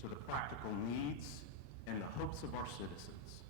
to the practical needs and the hopes of our citizens.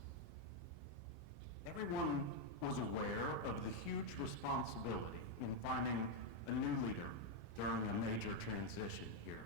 Everyone was aware of the huge responsibility in finding a new leader during a major transition here.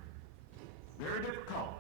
Very difficult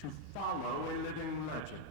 to follow a living legend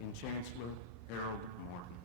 in Chancellor Harold Martin.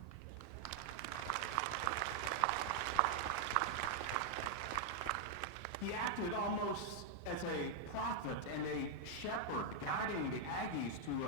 He acted almost as a prophet and a shepherd, guiding the Aggies to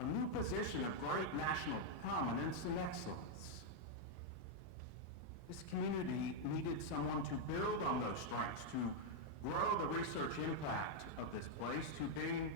a new position of great national prominence and excellence. This community needed someone to build on those strengths, to grow the research impact of this place, to bring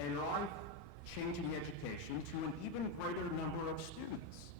a life-changing education to an even greater number of students.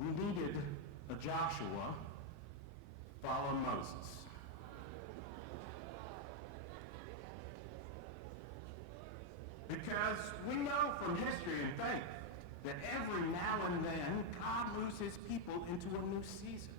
We needed a Joshua follow Moses. Because we know from history and faith that every now and then God moves his people into a new season.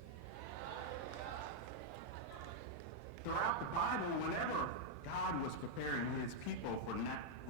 Throughout the Bible, whenever God was preparing his people for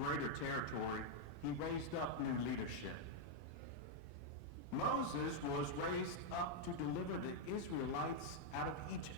greater territory, he raised up new leadership. Moses was raised up to deliver the Israelites out of Egypt.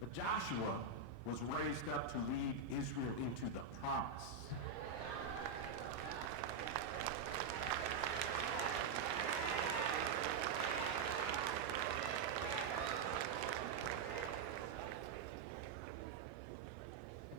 But Joshua was raised up to lead Israel into the promise.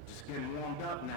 Just getting warmed up now.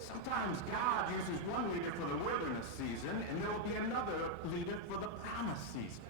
Sometimes God uses one leader for the wilderness season, and there will be another leader for the promise season.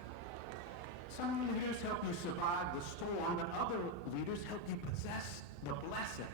Some leaders help you survive the storm, but other leaders help you possess the blessing.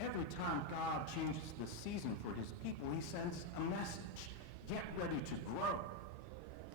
Every time God changes the season for his people, he sends a message. Get ready to grow.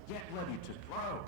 Get ready to grow.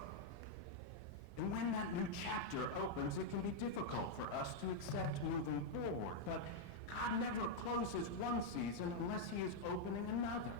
And when that new chapter opens, it can be difficult for us to accept moving forward. But God never closes one season unless he is opening another.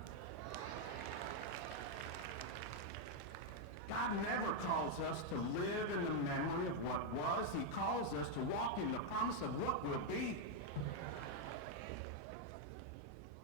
God never calls us to live in the memory of what was. He calls us to walk in the promise of what will be.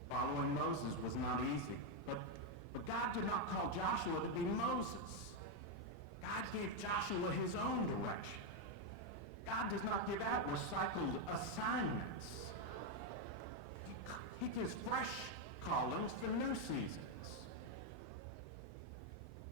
Following Moses was not easy, but God did not call Joshua to be Moses. God gave Joshua his own direction. God does not give out recycled assignments. He gives fresh callings for new seasons.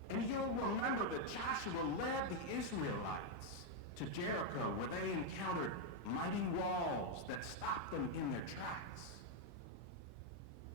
And you'll remember that Joshua led the Israelites to Jericho, where they encountered mighty walls that stopped them in their tracks.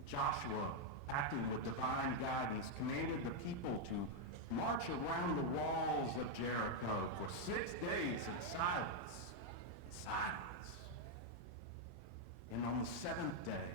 Joshua, acting with divine guidance, commanded the people to march around the walls of Jericho for 6 days in silence. Silence. And on the seventh day,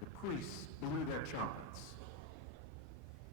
the priests blew their trumpets.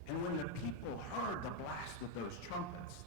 And when the people heard the blast of those trumpets,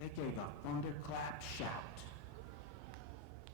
they gave a thunderclap shout.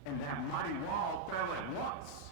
And that mighty wall fell at once.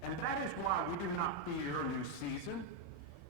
And that is why we do not fear a new season.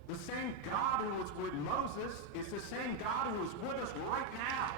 The same God who was with Moses is the same God who is with us right now.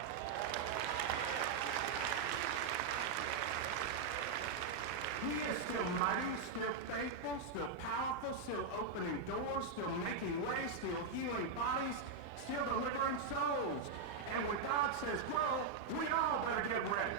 He is still mighty, still faithful, still powerful, still opening doors, still making ways, still healing bodies, still delivering souls. And when God says grow, we all better get ready.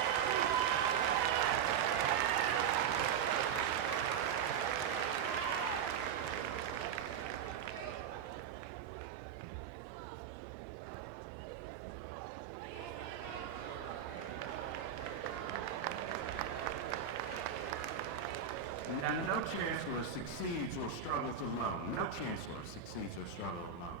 Now, no chancellor succeeds or struggles alone. No chancellor succeeds or struggles alone.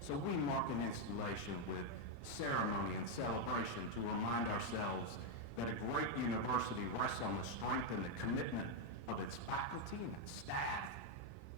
So we mark an installation with ceremony and celebration to remind ourselves that a great university rests on the strength and the commitment of its faculty and its staff,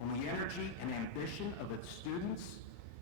on the energy and ambition of its students,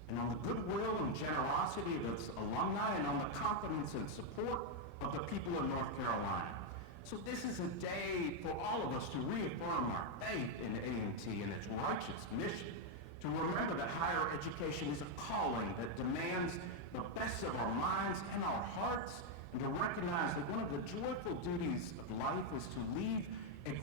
and on the goodwill and generosity of its alumni, and on the confidence and support of the people of North Carolina. So this is a day for all of us to reaffirm our faith in A&T and its righteous mission, to remember that higher education is a calling that demands the best of our minds and our hearts, and to recognize that one of the joyful duties of life is to leave a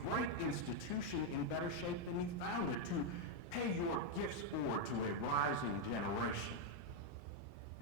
great institution in better shape than you found it, to pay your gifts forward to a rising generation.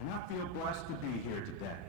And I feel blessed to be here today.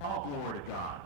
All glory to God.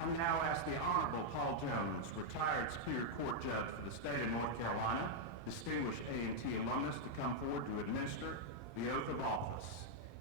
I now ask the Honorable Paul Jones, retired Superior Court Judge for the state of North Carolina, distinguished A&T alumnus, to come forward to administer the oath of office.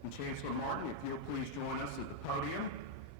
And Chancellor Martin, if you'll please join us at the podium.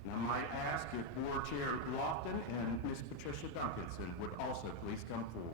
And I might ask if Board Chair Lofton and Ms. Patricia Duncanson would also please come forward.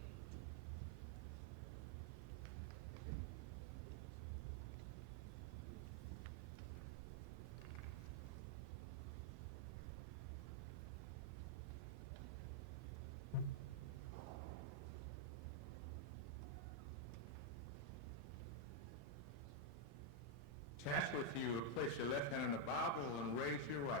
Chancellor, if you would place your left hand on the Bible and raise your right.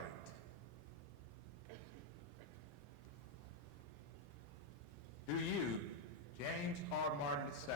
Do you, James R. Martin II,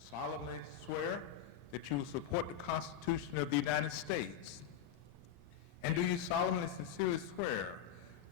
solemnly swear that you will support the Constitution of the United States? And do you solemnly sincerely swear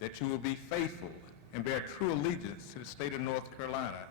that you will be faithful and bear true allegiance to the state of North Carolina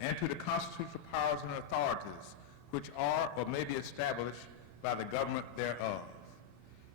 and to the constitutional powers and authorities which are or may be established by the government thereof,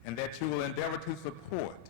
and that you will endeavor to support,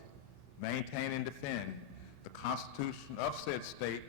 maintain, and defend the Constitution of said state,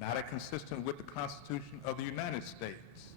not inconsistent with the Constitution of the United States,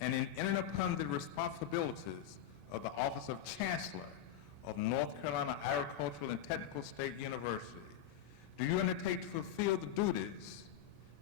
and in entering upon the responsibilities of the office of Chancellor of North Carolina Agricultural and Technical State University, do you undertake to fulfill the duties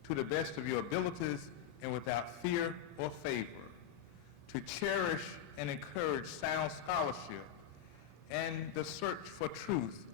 to the best of your abilities and without fear or favor, to cherish and encourage sound scholarship and the search for truth,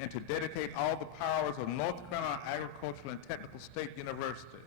and to dedicate all the powers of North Carolina Agricultural and Technical State University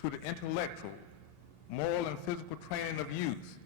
to the intellectual, moral, and physical training of youth,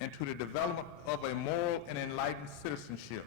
and to the development of a moral and enlightened citizenship?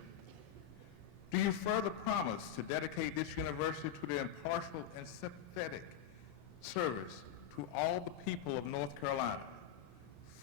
Do you further promise to dedicate this university to the impartial and sympathetic service to all the people of North Carolina?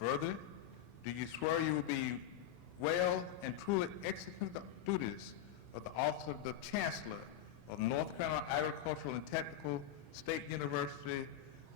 Further, do you swear you will be well and truly execute the duties of the office of the Chancellor of North Carolina Agricultural and Technical State University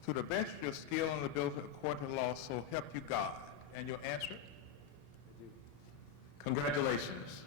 to the best of your skill and ability according to law, so help you God? And your answer? Congratulations.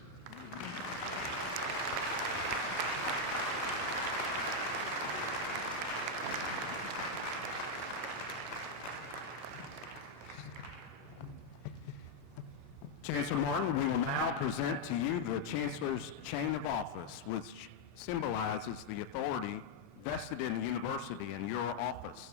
Chancellor Martin, we will now present to you the Chancellor's chain of office, which symbolizes the authority vested in the university and your office.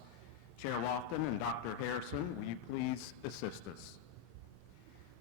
Chair Lofton and Dr. Harrison, will you please assist us?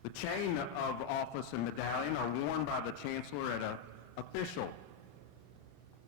The chain of office and medallion are worn by the Chancellor at official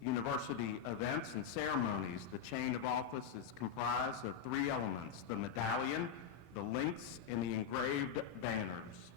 university events and ceremonies. The chain of office is comprised of three elements: the medallion, the links, and the engraved banners.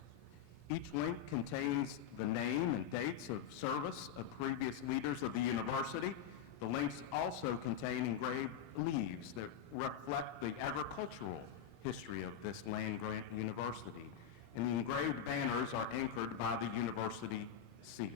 Each link contains the name and dates of service of previous leaders of the university. The links also contain engraved leaves that reflect the agricultural history of this land-grant university. And the engraved banners are anchored by the university seal.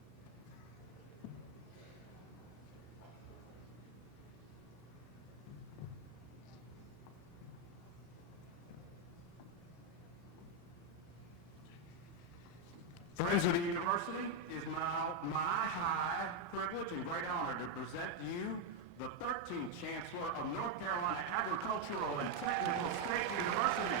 Friends of the university, it is now my high privilege and great honor to present you the 13th Chancellor of North Carolina Agricultural and Technical State University,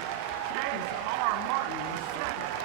James R. Martin II.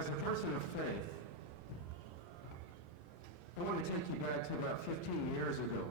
As a person of faith, I want to take you back to about 15 years ago.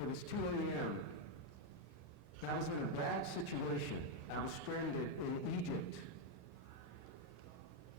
It was 2 a.m. I was in a bad situation. I was stranded in Egypt.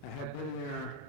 I had been there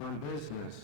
on business.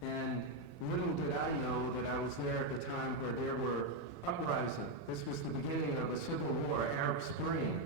And little did I know that I was there at the time where there were uprisings. This was the beginning of a civil war, Arab Spring,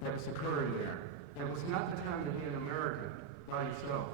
that was occurring there. It was not the time to be an American by yourself.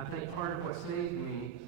I think part of what saved me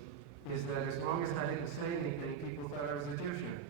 is that as long as I didn't say anything, people thought I was Egyptian.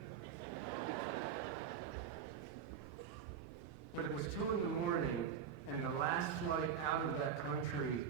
But it was 2 in the morning, and the last flight out of that country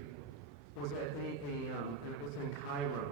was at 8 a.m., and it was in Cairo,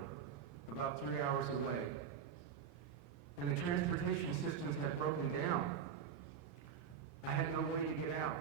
about 3 hours away. And the transportation systems had broken down. I had no way to get out.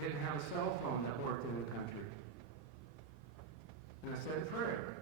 Didn't have a cell phone that worked in the country. And I said a prayer.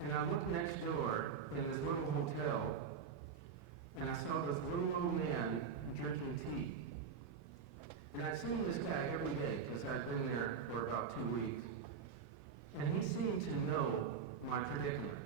And I looked next door in this little hotel, and I saw this little old man drinking tea. And I'd seen this guy every day because I'd been there for about 2 weeks. And he seemed to know my predicament.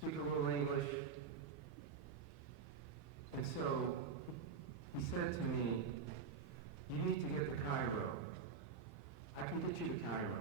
Speak a little English. And so he said to me, "You need to get to Cairo. I can get you to Cairo.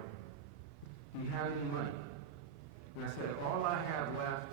Do you have any money?" And I said, "All I have left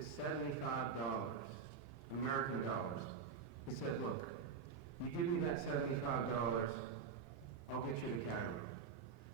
is $75, American dollars." He said, "Look, you give me that $75, I'll get you to Cairo."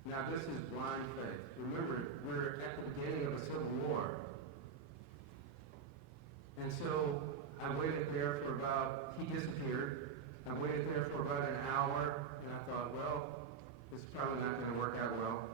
Now this is blind faith. Remember, we're at the beginning of a civil war. And so I waited there for he disappeared. I waited there for about an hour, and I thought, well, this is probably not going to work out well.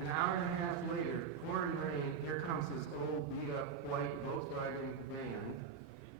An hour and a half later, pouring rain, here comes this old beat-up white Volkswagen van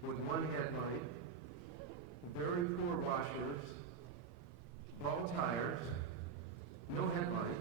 with one headlight, very poor washers, bald tires, no headlight.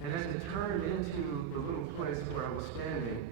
And as it turned into the little place where I was standing,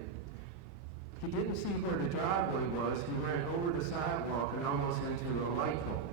he didn't see where the driveway was. He ran over the sidewalk and almost into a light pole.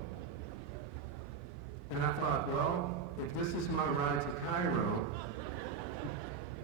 And I thought, well, if this is my ride to Cairo,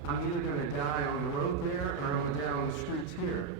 I'm either going to die on the road there or I'm going to die on the streets here.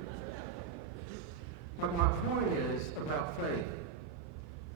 But my point is about faith.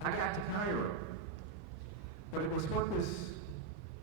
I got to Cairo. But it was what this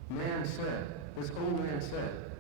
man said, this old man said.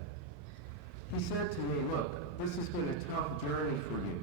He said to me, "Look, this has been a tough journey for you,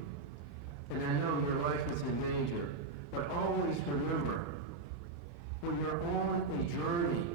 and I know your life is in danger, but always remember, when you're on a journey,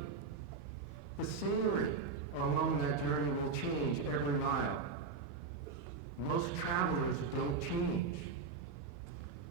the scenery along that journey will change every mile. Most travelers don't change.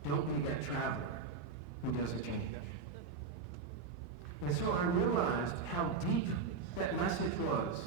Don't be that traveler who doesn't change." And so I realized how deep that message was.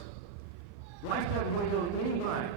Life doesn't wait on anybody.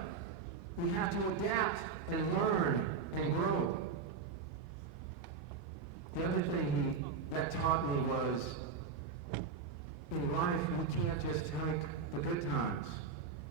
We have to adapt and learn and grow. The other thing that taught me was, in life, we can't just take the good times.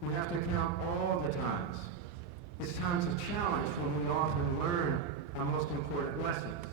We have to count all the times. It's times of challenge when we often learn our most important lessons.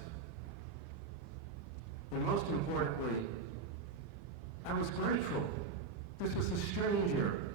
And most importantly, I was grateful. This was a stranger.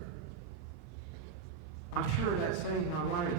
I'm sure that saved my life.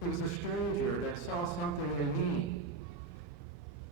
It was a stranger that saw something in me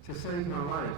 to save my life.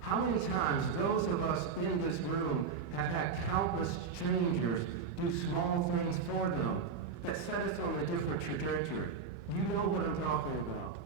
How many times those of us in this room have had countless strangers do small things for them that set us on a different trajectory? You know what I'm talking about.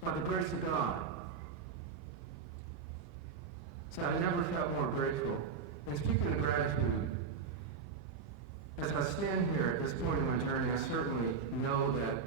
By the grace of God. So I never felt more grateful. And speaking of gratitude, As I stand here at this point in my journey, I certainly know that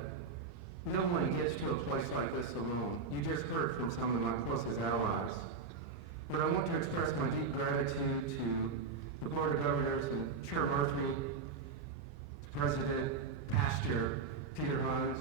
no one gets to a place like this alone. You just heard from some of my closest allies. But I want to express my deep gratitude to the Board of Governors and Chair Murphy, to President Pastor Peter Hines,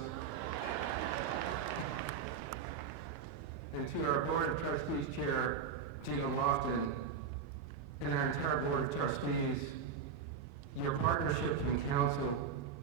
and to our Board of Trustees Chair Gina Lofton, and our entire Board of Trustees. Your partnership and counsel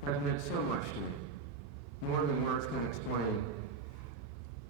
have meant so much to me, more than words can explain.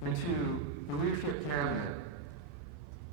And to the leadership cabinet,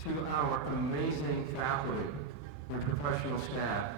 to our amazing faculty and professional staff,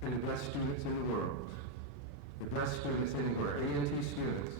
and the best students in the world, the best students anywhere, A&T students.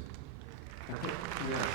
Yes.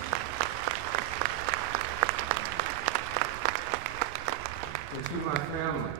And to my family,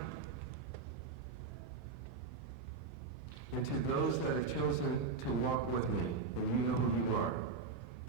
and to those that have chosen to walk with me, and you know who you are,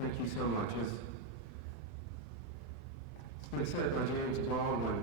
thank you so much. It's been said by James Baldwin,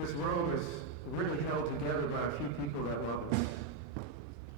this world is really held together by a few people that love us.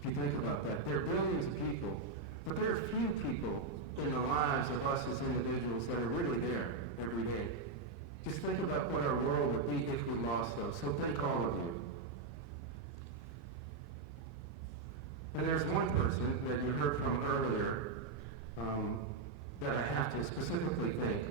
If you think about that, there are billions of people, but there are few people in the lives of us as individuals that are really there every day. Just think about what our world would be if we lost those. So thank all of you. And there's one person that you heard from earlier that I have to specifically thank,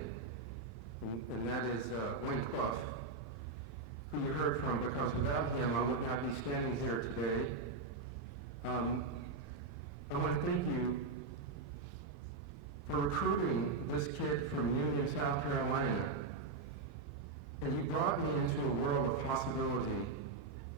and that is Wayne Clough, who you heard from, because without him I would not be standing here today. I want to thank you for recruiting this kid from Union, South Carolina. And you brought me into a world of possibility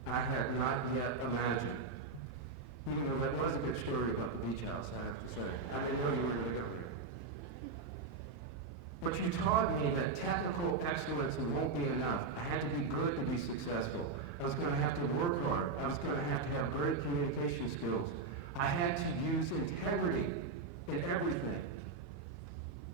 I had not yet imagined. Even though that was a good story about the beach house, I have to say. I didn't know you were going to go here. But you taught me that technical excellence won't be enough. I had to be good to be successful. I was going to have to work hard. I was going to have great communication skills. I had to use integrity in everything.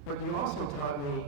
But you also taught me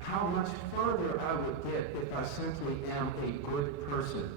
how much further I would get if I simply am a good person.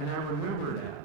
And I remember that.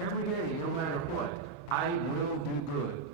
Every day, no matter what, I will do good.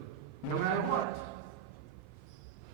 No matter what.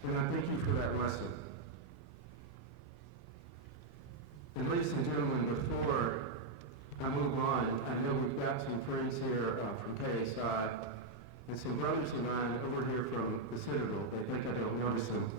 And I thank you for that lesson. And ladies and gentlemen, before I move on, I know we've got some friends here from KSI, and some brothers of mine over here from the Citadel. They think I don't notice them.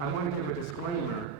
I want to give a disclaimer.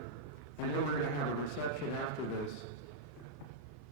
I know we're going to have a reception after this,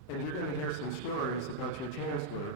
and you're going to hear some stories about your Chancellor.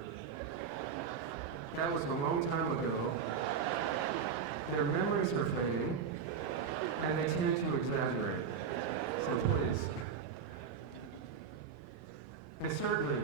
That was a long time ago. Their memories are fading, and they tend to exaggerate. So please. And certainly,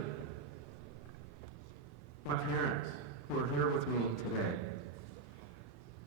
my parents, who are here with me today.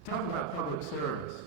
Talk about public service.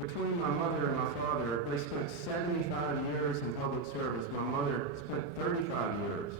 Between my mother and my father, they spent 75 years in public service. My mother spent 35 years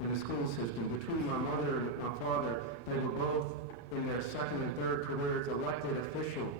in the school system. Between my mother and my father, they were both in their second and third careers elected officials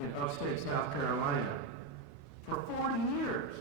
in upstate South Carolina for 40 years.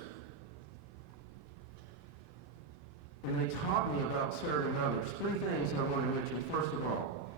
And they taught me about serving others. Three things I want to mention. First of all,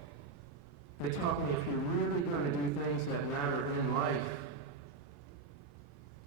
they taught me if you're really going to do things that matter in life,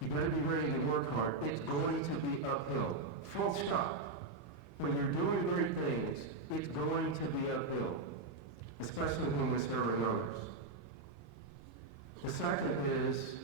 you better be ready to work hard. It's going to be uphill. Full stop. When you're doing great things, it's going to be uphill, especially when we're serving others. The second is,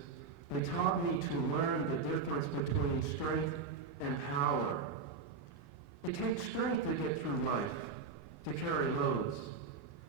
they taught me to learn the difference between strength and power. It takes strength to get through life, to carry loads.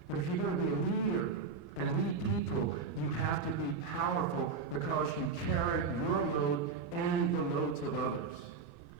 But if you're going to be a leader and lead people, you have to be powerful because you carry your load and the loads of others.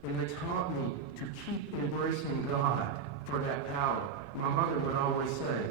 And they taught me to keep embracing God for that power. My mother would always say,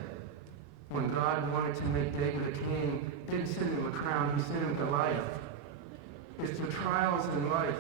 when God wanted to make David a king, he didn't send him a crown, he sent him Goliath. It's the trials in life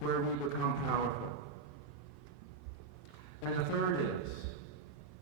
where we become powerful. And the third is,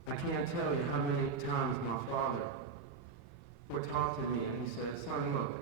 I can't tell you how many times my father would talk to me and he said, son, look,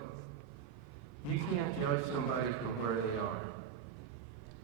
you can't judge somebody from where they are.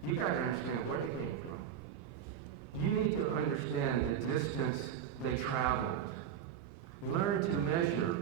You got to understand where they came from. You need to understand the distance they traveled. Learn to measure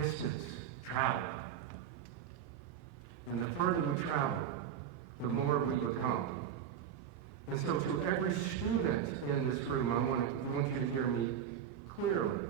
distance traveled. And the further we travel, the more we become. And so to every student in this room, I want you to hear me clearly.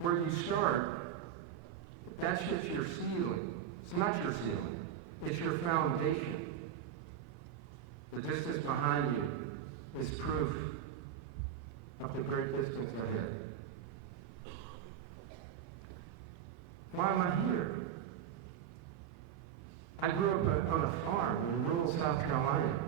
Where you start, that's just your ceiling. It's not your ceiling. It's your foundation. The distance behind you is proof of the great distance ahead. Why am I here? I grew up on a farm in rural South Carolina.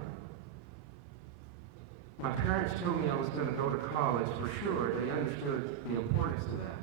My parents told me I was going to go to college for sure. They understood the importance of that.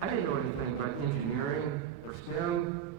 I didn't know anything about engineering or STEM.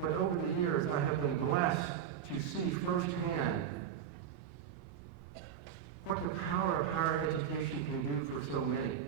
But over the years, I have been blessed to see firsthand what the power of higher education can do for so many.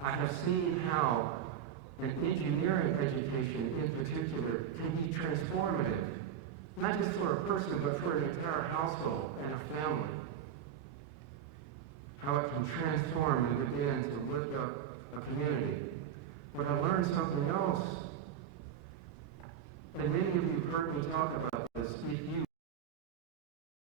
I have seen how an engineering education in particular can be transformative, not just for a person, but for an entire household and a family. How it can transform and begin to lift up a community. But I learned something else. And many of you have heard me talk about this. If you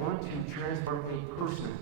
want to transform a person,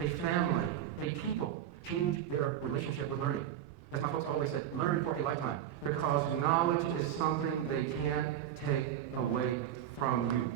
a family, a people, change their relationship with learning. As my folks always said, learn for a lifetime. Because knowledge is something they can't take away from you.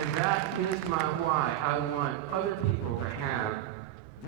And that is my why. I want other people to have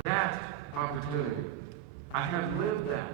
that opportunity. I have lived that.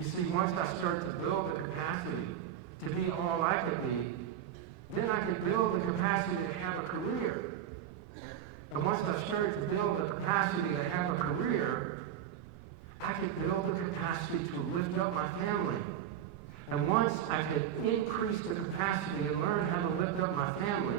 You see, once I start to build the capacity to be all I could be, then I could build the capacity to have a career. And once I started to build the capacity to have a career, I could build the capacity to lift up my family. And once I could increase the capacity and learn how to lift up my family,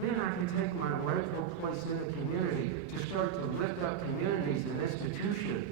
then I can take my rightful place in the community to start to lift up communities and institutions,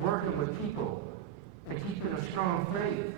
working with people and keeping a strong faith.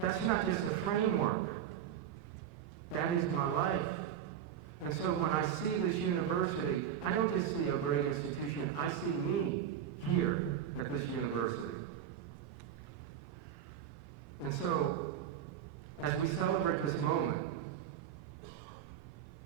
That's not just a framework. That is my life. And so when I see this university, I don't just see a great institution, I see me here at this university. And so, as we celebrate this moment,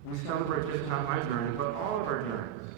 we celebrate just not my journey, but all of our journeys.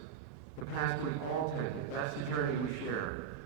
The path we've all taken. That's the journey we share,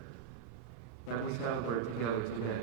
that we celebrate together today.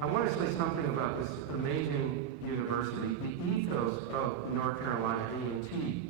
I want to say something about this amazing university. The ethos of North Carolina A&T,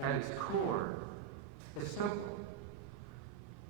at its core, is simple.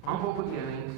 Humble beginnings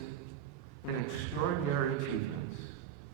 and extraordinary achievements.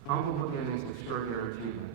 Humble beginnings, extraordinary achievement.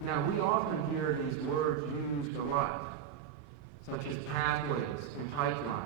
Now, we often hear these words used a lot, such as pathways and pipelines,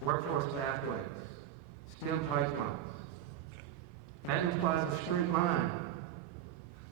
workforce pathways, STEM pipelines. That implies a straight line.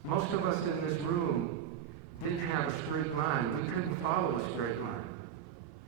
Most of us in this room didn't have a straight line. We couldn't follow a straight line.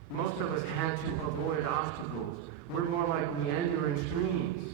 Most of us had to avoid obstacles. We're more like meandering streams.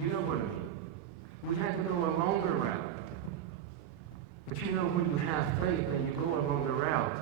You know what I mean. We had to go a longer route. But you know, when you have faith and you go along the route,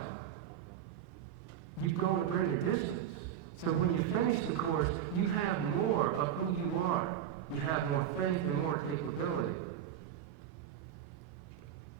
you go a greater distance. So when you finish the course, you have more of who you are. You have more faith and more capability.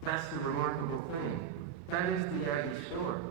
That's the remarkable thing. That is the Aggie story.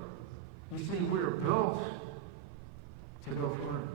You see, we're built to go further.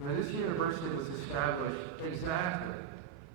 Now, this university was established exactly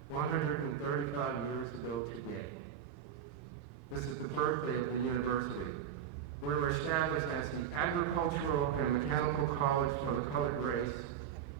135 years ago today. This is the birthday of the university. We were established as the Agricultural and Mechanical College for the Colored Race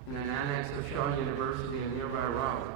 in an annex of Shaw University in nearby Raleigh,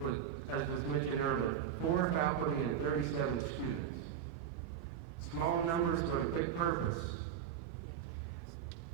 with, as was mentioned earlier, 4 faculty and 37 students. Small numbers, but a big purpose.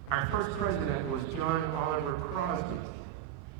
Our first president was John Oliver Crosby.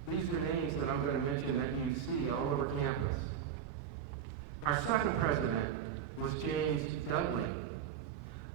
These are names that I'm going to mention that you see all over campus. Our second president was James Dudley.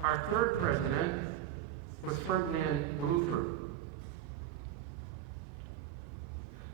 Our third president was Ferdinand Bluford.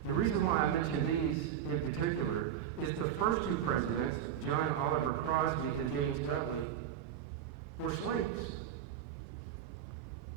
The reason why I mention these in particular is the first two presidents, John Oliver Crosby and James Dudley, were slaves.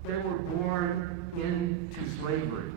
They were born into slavery.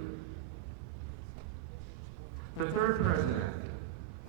The third president,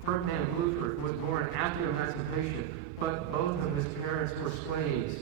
Ferdinand Bluford, was born after emancipation, but both of his parents were slaves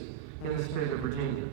in the state of Virginia.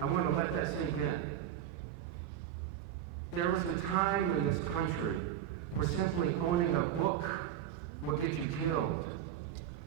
I want to let that sink in. There was a time in this country where simply owning a book would get you killed.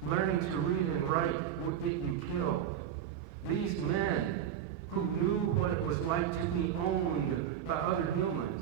Learning to read and write would get you killed. These men who knew what it was like to be owned by other humans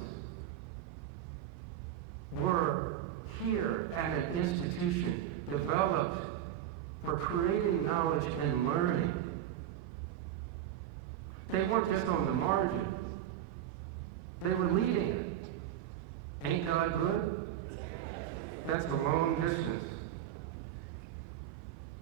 were here at an institution developed for creating knowledge and learning. They weren't just on the margin. They were leading it. Ain't God good? That's a long distance.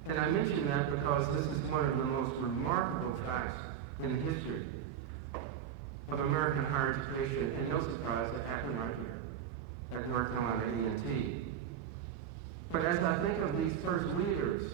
And I mention that because this is one of the most remarkable facts in the history of American higher education, and no surprise, it happened right here at North Carolina A&T. But as I think of these first leaders,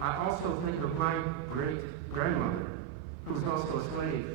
I also think of my great-grandmother, who was also a slave.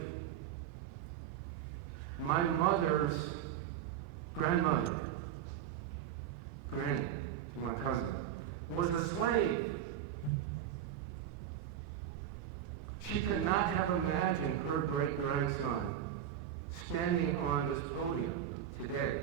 My mother's grandmother, Granny, my cousin, was a slave. She could not have imagined her great-grandson standing on this podium today.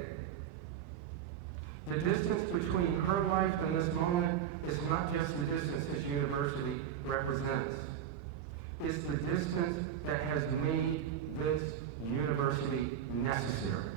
The distance between her life and this moment is not just the distance this university represents. It's the distance that has made this university necessary.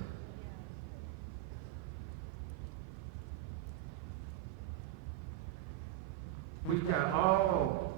We've got all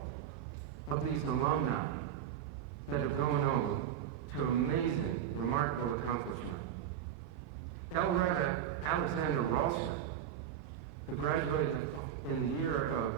of these alumni that have gone on to amazing, remarkable accomplishment. Elreda Alexander Ralston, who graduated in the year of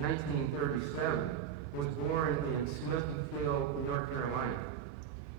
1937, was born in Smithfield, North Carolina.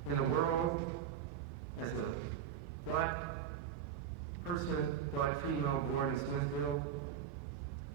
In a world as a black person, black female born in Smithfield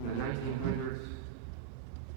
in the 1900s,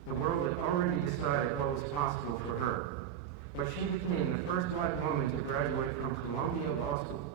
the world had already decided what was possible for her. But she became the first black woman to graduate from Columbia Law School,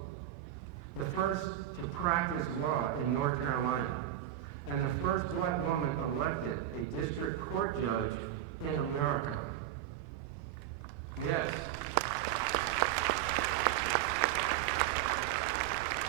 the first to practice law in North Carolina, and the first black woman elected a district court judge in America. Yes.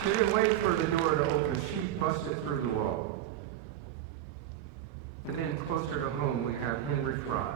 She didn't wait for the door to open. She busted through the wall. And then closer to home, we have Henry Fry.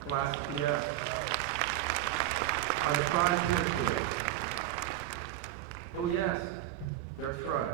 Class, yes. Are the Frys here today? Oh, yes. Judge Fry.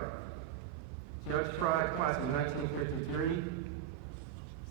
Judge Fry, class of 1953.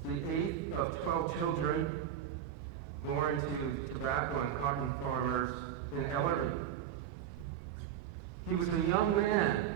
The 8th of 12 children born to tobacco and cotton farmers in Ellery. He was a young man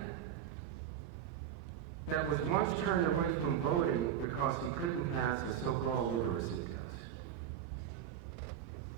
that was once turned away from voting because he couldn't pass the so-called literacy test.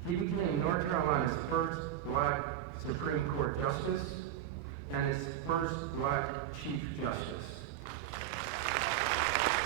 He became North Carolina's first black Supreme Court justice and his first black Chief Justice.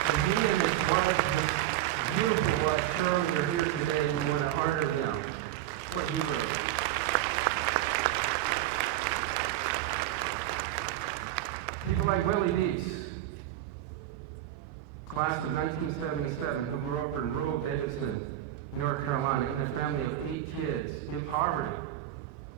And he and his wife, his beautiful wife, Shirley, are here today, and we want to honor them, what he wrote. People like Willie Deese, class of 1977, who grew up in rural Davidson, North Carolina, in a family of 8 kids, in poverty,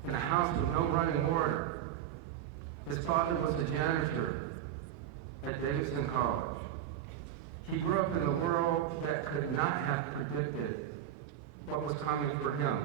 in a house with no running water. His father was a janitor at Davidson College. He grew up in a world that could not have predicted what was coming for him.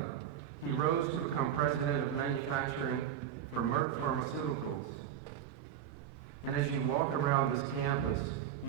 He rose to become president of manufacturing for Merck Pharmaceuticals. And as you walk around this campus,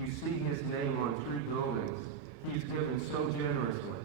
you see his name on 3 buildings. He's given so generously.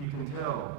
You can tell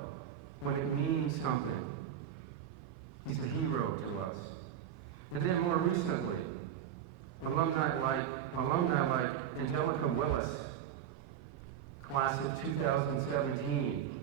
when it means something. He's a hero to us. And then more recently, alumni like Angelica Willis, class of 2017,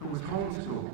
who was homeschooled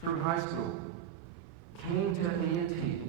through high school, came to A&T,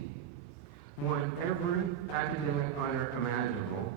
won every academic honor imaginable,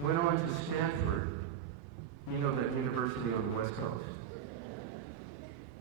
went on to Stanford, you know, that university on the West Coast.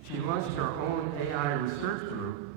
She launched her own AI research group,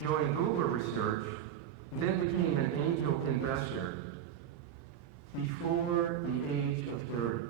joined Google Research, then became an angel investor before the age of 30.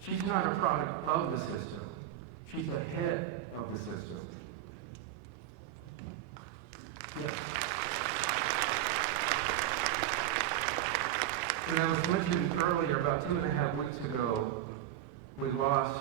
She's not a product of the system. She's the head of the system. Yes. And I was mentioned earlier, about 2.5 weeks ago, we lost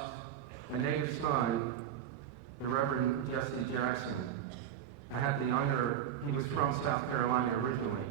a native son, the Reverend Jesse Jackson. I had the honor, he was from South Carolina originally,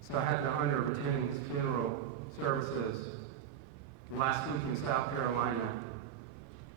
so I had the honor of attending his funeral services last week in South Carolina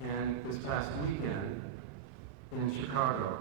and this past weekend in Chicago.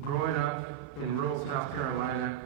Growing up in rural South Carolina,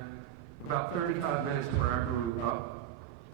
about 35 minutes where I grew up,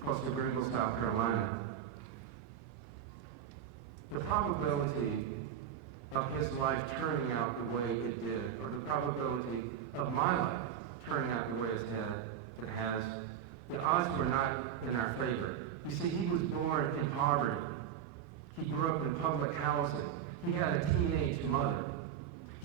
close to Greenville, South Carolina, the probability of his life turning out the way it did, or the probability of my life turning out the way it has, the odds were not in our favor. You see, he was born in poverty. He grew up in public housing. He had a teenage mother.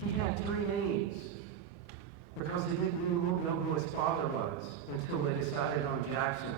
He had 3 names because he didn't know who his father was until they decided on Jackson.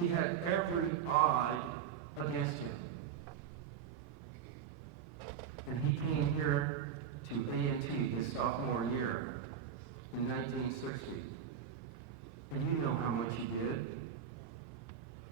He had every odd against him. And he came here to A&T his sophomore year in 1960. And you know how much he did.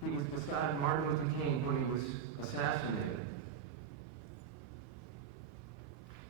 He was beside Martin Luther King when he was assassinated.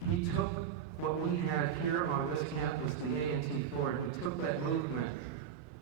He took what we had here on this campus, the A&T Ford, he took that movement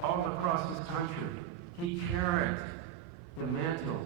all across this country. He carried the mantle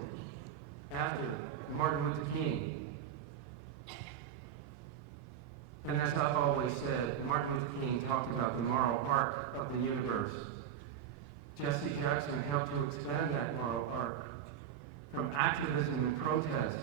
after Martin Luther King. And as I've always said, Martin Luther King talked about the moral arc of the universe. Jesse Jackson helped to expand that moral arc from activism and protest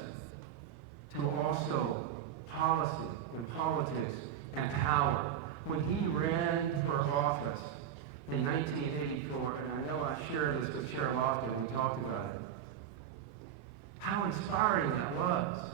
to also policy and politics and power. When he ran for office in 1984, and I know I shared this with Cheryl often, we talked about it, how inspiring that was.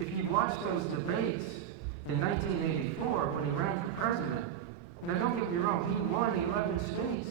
If you watch those debates in 1984 when he ran for president, now don't get me wrong, he won 11 states.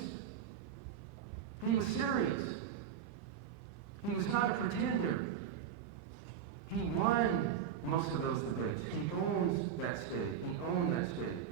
He was serious. He was not a pretender. He won most of those debates. He owns that stage. He owned that stage.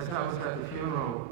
As I was at the funeral,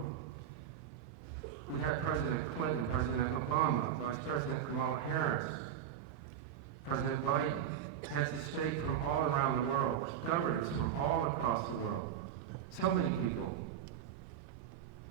we had President Clinton, President Obama, Vice President Kamala Harris, President Biden, heads of state from all around the world, governors from all across the world. So many people.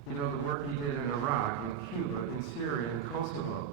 You know, the work he did in Iraq, in Cuba, in Syria, in Kosovo.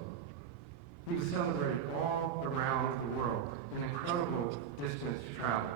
He was celebrated all around the world, an incredible distance to travel.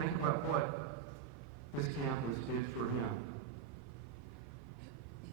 Think about what this campus did for him.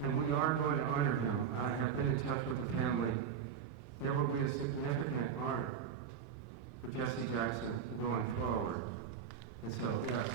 And we are going to honor him. I have been in touch with the family. There will be a significant honor for Jesse Jackson going forward. And so, yes.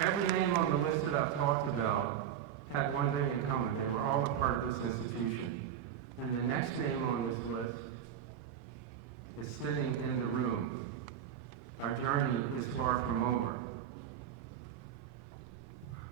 Every name on the list that I've talked about had one thing in common. They were all a part of this institution. And the next name on this list is sitting in the room. Our journey is far from over.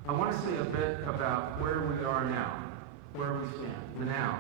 I want to say a bit about where we are now, where we stand, the now.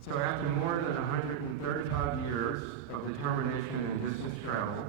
So after more than 135 years of determination and distance travel,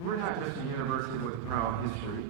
we're not just a university with a proud history.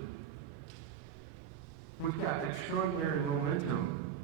We've got extraordinary momentum.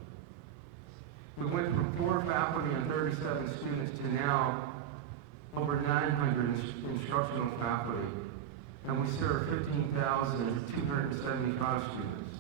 We went from 4 faculty and 37 students to now over 900 instructional faculty, and we serve 15,275 students.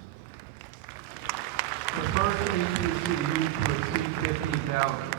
The first HBCU to exceed 15,000.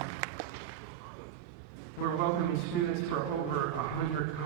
We're welcoming students from over 100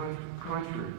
countries.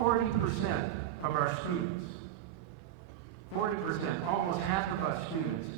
40% of our students, 40%, almost half of our students,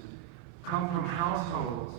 come from households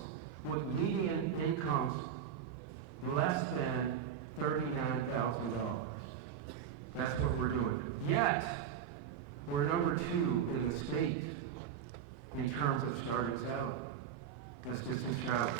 with median incomes less than $39,000. That's what we're doing. Yet, we're number 2 in the state in terms of starting salary. That's distance travel.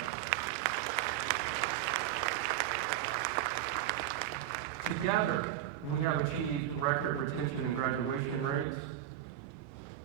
Together, we have achieved record retention and graduation rates.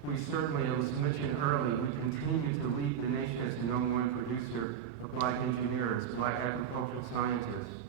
We certainly, as was mentioned earlier, we continue to lead the nation as the #1 producer of Black engineers, Black agricultural scientists,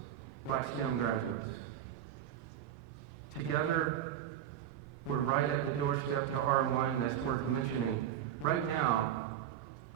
Black STEM graduates. Together, we're right at the doorstep to R1, that's worth mentioning. Right now,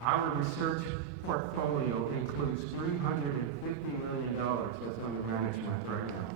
our research portfolio includes $350 million that's under management right now.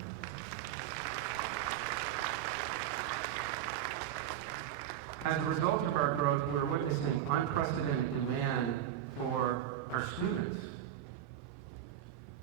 As a result of our growth, we're witnessing unprecedented demand for our students.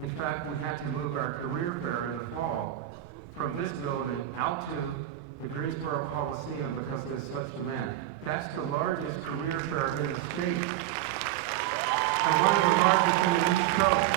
In fact, we had to move our career fair in the fall from this building out to the Greensboro Coliseum because there's such demand. That's the largest career fair in the state, and one of the largest in the East Coast.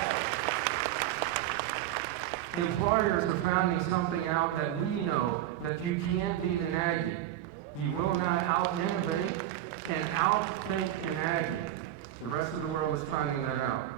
Employers are finding something out that we know, that you can't beat an Aggie. You will not out-innovate and out-think an Aggie. The rest of the world is finding that out.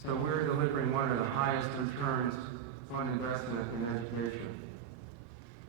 So we're delivering one of the highest returns on investment in education.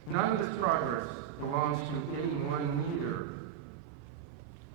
None of this progress belongs to any one leader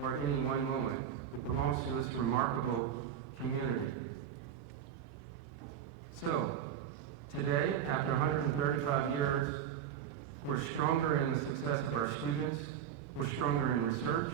or any one moment. It belongs to this remarkable community. So, today, after 135 years, we're stronger in the success of our students, we're stronger in research,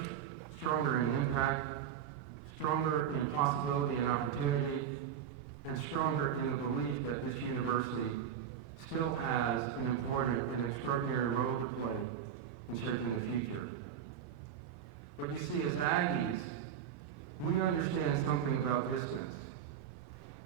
stronger in impact, stronger in possibility and opportunity, and stronger in the belief that this university still has an important and extraordinary role to play in shaping the future. But you see, as Aggies, we understand something about distance.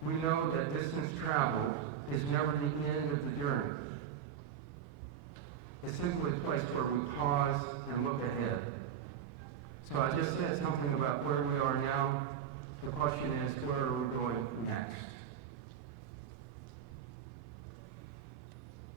We know that distance traveled is never the end of the journey. It's simply a place where we pause and look ahead. So I just said something about where we are now. The question is, where are we going next?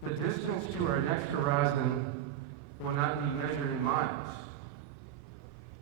The distance to our next horizon will not be measured in miles.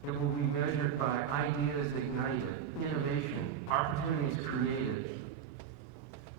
It will be measured by ideas ignited, innovation, opportunities created,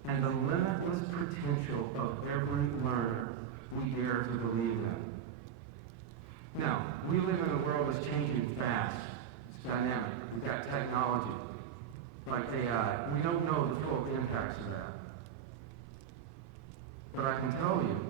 and the limitless potential of every learner we dare to believe in. Now, we live in a world that's changing fast. It's dynamic. We've got technology like AI. We don't know the full impacts of that. But I can tell you,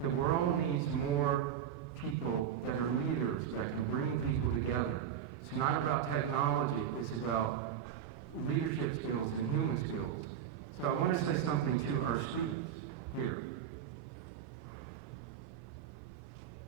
the world needs more people that are leaders, that can bring people together. It's not about technology, it's about leadership skills and human skills. So I want to say something to our students here.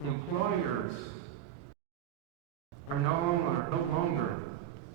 Employers are no longer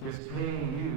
just paying you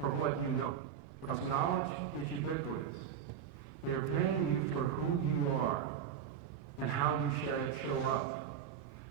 for what you know, because knowledge is ubiquitous. They're paying you for who you are and how you show up,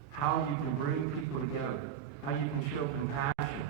how you can bring people together, how you can show compassion,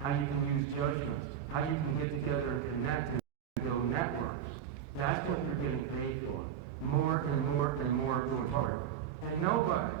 how you can use judgments, how you can get together and connect and build networks. That's what you're getting paid for, more and more and more going forward. And nobody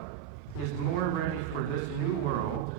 is more ready for this new world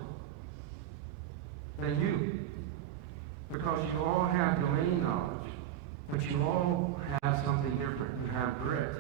than you, because you all have domain knowledge, but you all have something different. You have grit,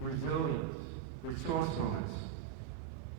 resilience, resourcefulness.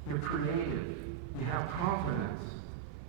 You're creative. You have confidence.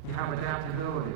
You have adaptability,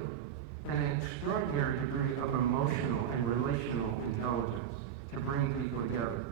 and an extraordinary degree of emotional and relational intelligence to bring people together.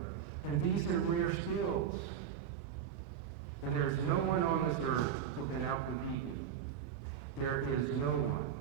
And these are rare skills. And there's no one on this earth who can outcompete you. There is no one.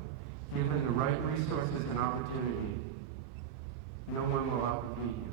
Given the right resources and opportunity, no one will outcompete you.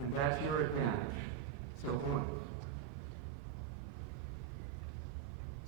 And that's your advantage. So own it.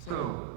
So,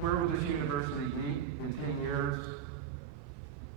Where will this university be in 10 years?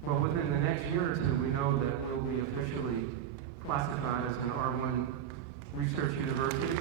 Well, within the next year or two, we know that we'll be officially classified as an R1 research university.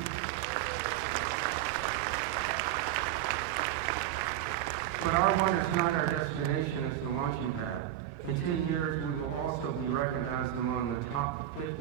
But R1 is not our destination, it's the launching pad. In 10 years, we will also be recognized among the top 50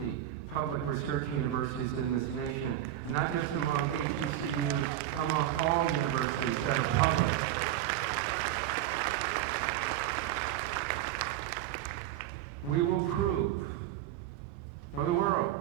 public research universities in this nation, not just among HBCUs, among all universities that are public. We will prove for the world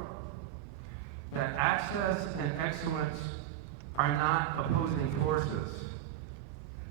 that access and excellence are not opposing forces.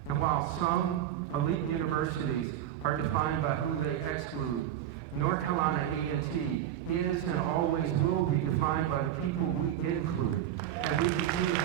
And while some elite universities are defined by who they exclude, North Carolina A&T is and always will be defined by the people we include. And we continue to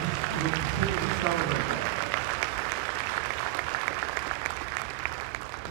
celebrate that.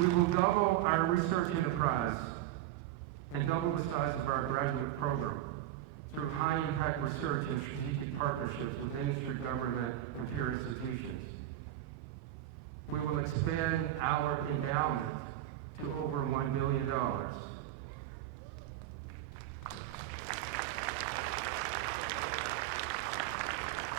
We will double our research enterprise and double the size of our graduate program through high-impact research and strategic partnerships with industry, government, and peer institutions. We will expand our endowment to over $1 billion.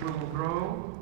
We will grow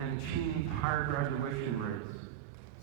and achieve higher graduation rates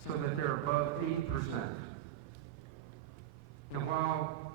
so that they're above 80%. And while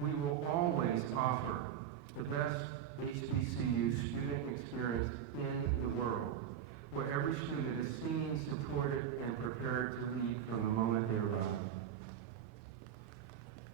we will always offer the best HBCU student experience in the world, where every student is seen, supported, and prepared to lead from the moment they arrive.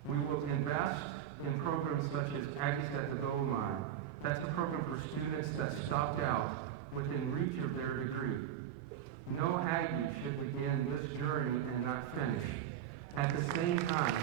We will invest in programs such as Aggies at the Gold Line. That's a program for students that stopped out within reach of their degree. No Aggie should begin this journey and not finish. At the same time,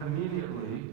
immediately,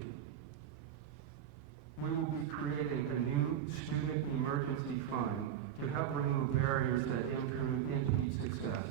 we will be creating a new student emergency fund to help remove barriers that impede success.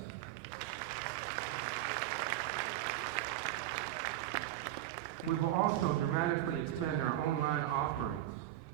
We will also dramatically expand our online offerings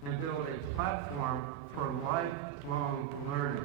and build a platform for lifelong learning.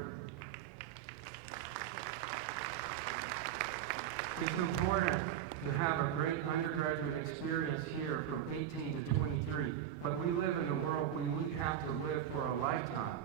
It's important to have a great undergraduate experience here from 18 to 23, but we live in a world where we have to live for a lifetime.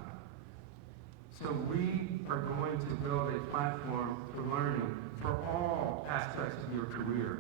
So we are going to build a platform for learning for all aspects of your career.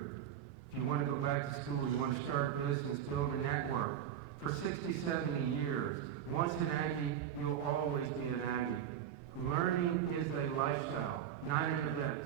If you want to go back to school, you want to start a business, build a network. For 60, 70 years, once an Aggie, you'll always be an Aggie. Learning is a lifestyle, not an event.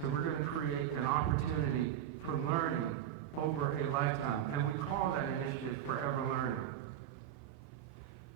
So we're going to create an opportunity for learning over a lifetime, and we call that initiative Forever Learning.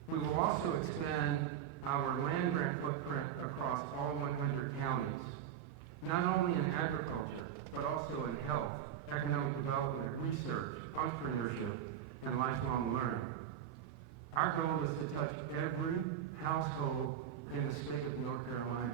We will also expand our land grant footprint across all 100 counties, not only in agriculture, but also in health, economic development, research, entrepreneurship, and lifelong learning. Our goal is to touch every household in the state of North Carolina.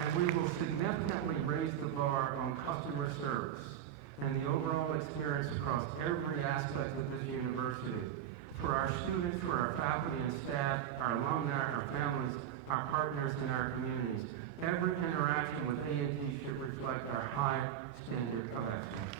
And we will significantly raise the bar on customer service and the overall experience across every aspect of this university. For our students, for our faculty and staff, our alumni, our families, our partners, and our communities. Every interaction with A&T should reflect our high standard of excellence.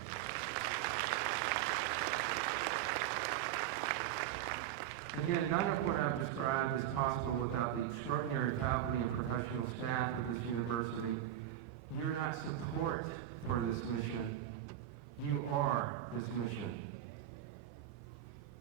Again, none of what I've described is possible without the extraordinary faculty and professional staff of this university. You're not support for this mission. You are this mission.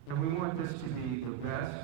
And we want this to be the best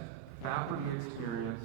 faculty experience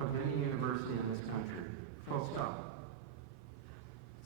of any university in this country. Full stop.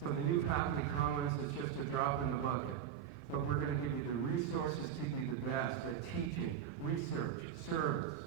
So the new faculty commons is just a drop in the bucket. But we're going to give you the resources to be the best at teaching, research, service.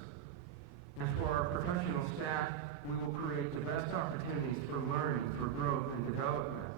And for our professional staff, we will create the best opportunities for learning, for growth, and development.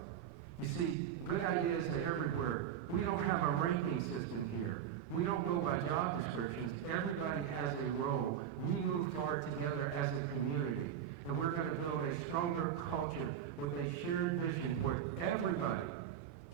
You see, good ideas are everywhere. We don't have a ranking system here. We don't go by job descriptions. Everybody has a role. We move forward together as a community. And we're going to build a stronger culture with a shared vision where everybody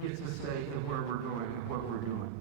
gets a say in where we're going and what we're doing.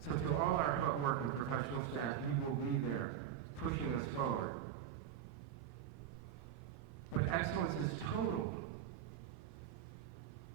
So to pushing us forward. But excellence is total.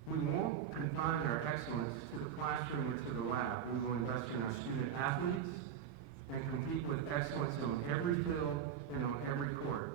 We won't confine our excellence to the classroom or to the lab. We will invest in our student athletes and compete with excellence on every field and on every court.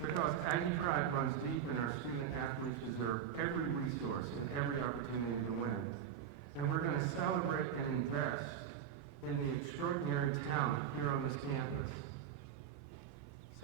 Because Aggie pride runs deep and our student athletes deserve every resource and every opportunity to win. And we're going to celebrate and invest in the extraordinary talent here on this campus,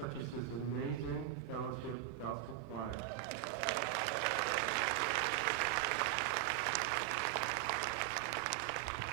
such as this amazing fellowship gospel choir.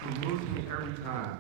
Who moves me every time.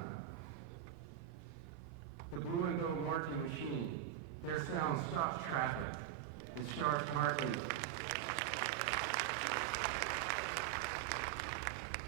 The blue and gold marching machine. Their sound stops traffic and starts heartbeats.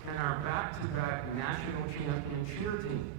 And our back-to-back national champion cheer team,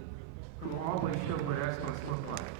who always show what excellence looks like.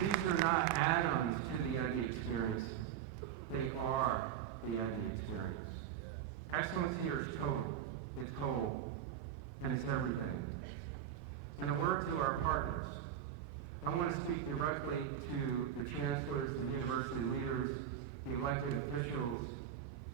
These are not add-ons to the Aggie experience. They are the Aggie experience. Excellence here is total, it's whole, and it's everything. And a word to our partners. I want to speak directly to the chancellors, the university leaders, the elected officials,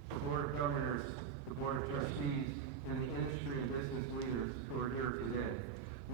the board of governors, the board of trustees, and the industry and business leaders who are here today.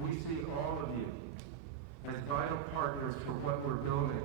We see all of you as vital partners for what we're building.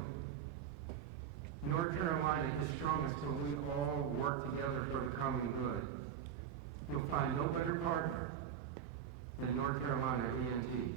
North Carolina is strongest when we all work together for the common good. You'll find no better partner than North Carolina A&T.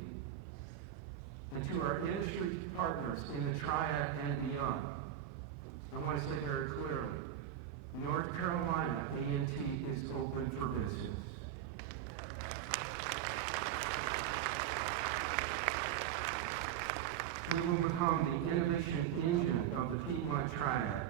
And to our industry partners in the Triad and beyond, I want to say very clearly, North Carolina A&T is open for business. We will become the innovation engine of the Piedmont Triad,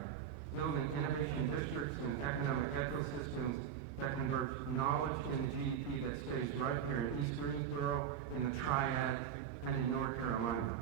building innovation districts and economic ecosystems that converts knowledge into GDP that stays right here in East Greensboro, in the Triad, and in North Carolina.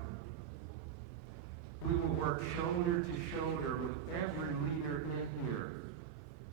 We will work shoulder to shoulder with every leader in here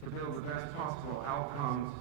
to build the best possible outcomes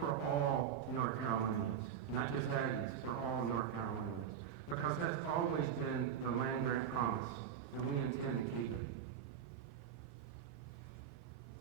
for all North Carolinians, not just Aggies, for all North Carolinians. Because that's always been the land-grant promise, and we intend to keep it.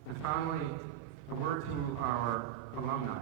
And finally, a word to our alumni.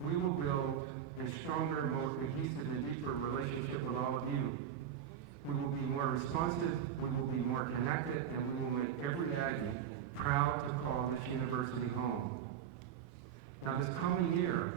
We will build a stronger, more cohesive, and deeper relationship with all of you. We will be more responsive, we will be more connected, and we will make every Aggie proud to call this university home. Now, this coming year,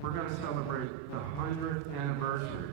we're going to celebrate the 100th anniversary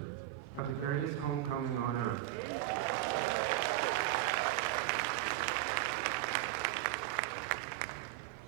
of the greatest homecoming on earth.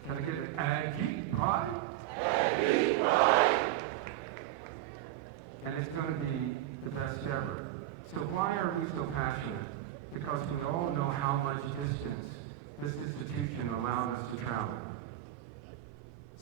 Can I get an Aggie pride? Aggie pride! And it's going to be the best ever. So why are we so passionate? Because we all know how much distance this institution allowed us to travel.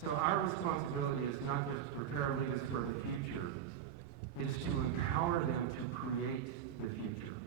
So our responsibility is not just to prepare leaders for the future, it's to empower them to create the future.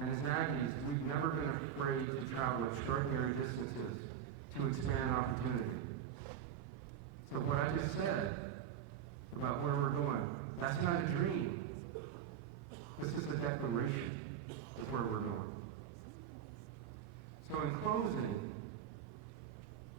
And as Aggies, we've never been afraid to travel extraordinary distances to expand opportunity. So what I just said about where we're going, that's not a dream. This is a declaration of where we're going. So in closing,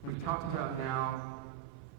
we've talked about now,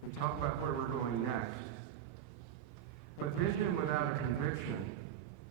we've talked about where we're going next. But vision without a conviction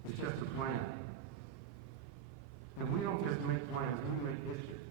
is just a plan. And we don't just make plans, we make history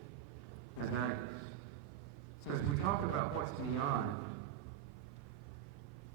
as Aggies. So as we talk about what's beyond,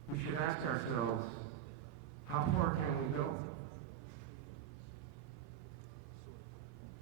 we should ask ourselves, how far can we go?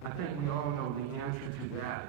I think we all know the answer to that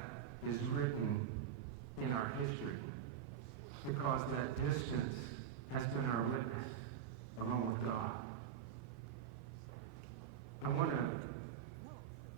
is written in our history, because that distance has been our witness, along with God. I want to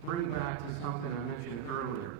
bring back to something I mentioned earlier.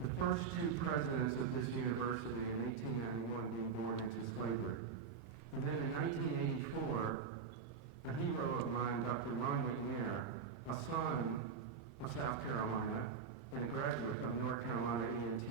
The first two presidents of this university in 1891 being born into slavery. And then in 1984, a hero of mine, Dr. Ron McNair, a son of South Carolina, and a graduate of North Carolina A&T,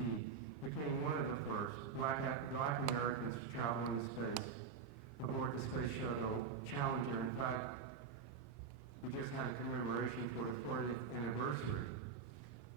became one of the first Black Americans to travel into space aboard the Space Shuttle Challenger. In fact, we just had a commemoration for the 40th anniversary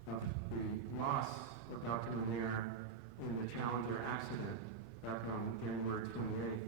of the loss of Dr. Lanier in the Challenger accident back on January 28th.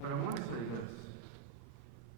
But I want to say this.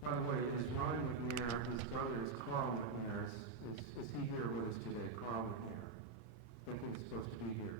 By the way, is Ron McNair, his brother is Carl McNair. Is he here with us today, Carl McNair? I think he's supposed to be here.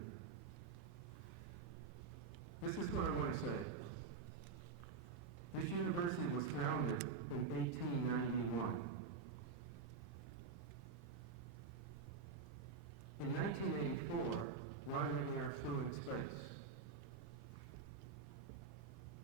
This is what I want to say. This university was founded in 1891. In 1984, Ron McNair flew in space.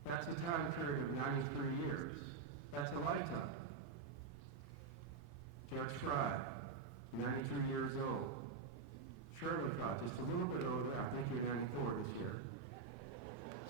That's a time period of 93 years. That's a lifetime. Judge Fry, 93 years old. Shirley Fry, just a little bit older. I think you're 94 this year.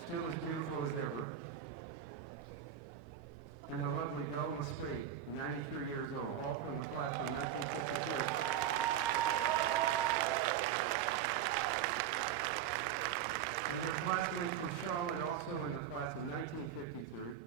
Still as beautiful as ever. And the lovely Delma Spade, 93 years old, all from the class of 1952. And their classmates from Charlotte also in the class of 1953.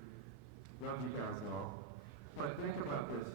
Love you guys all. But think about this.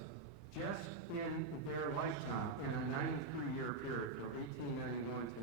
Just in their lifetime, in a 93-year period from 1891 to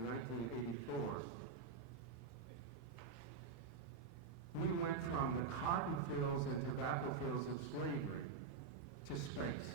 1984, we went from the cotton fields and tobacco fields of slavery to space.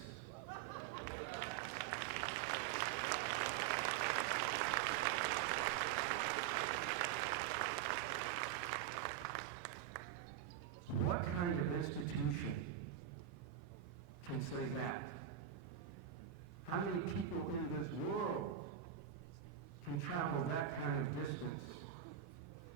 What kind of institution can say that? How many people in this world can travel that kind of distance?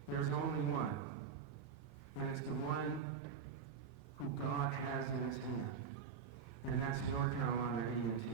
There's only one. And it's the one who God has in his hand. And that's North Carolina A&T.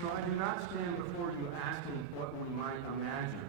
So I do not stand before you asking what we might imagine.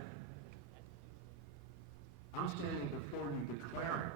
I'm standing before you declaring,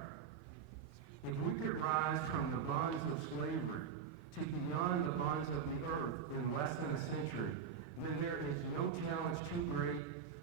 if we could rise from the bonds of slavery to beyond the bonds of the earth in less than a century, then there is no challenge too great,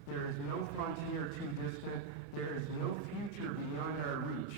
there is no frontier too distant, there is no future beyond our reach.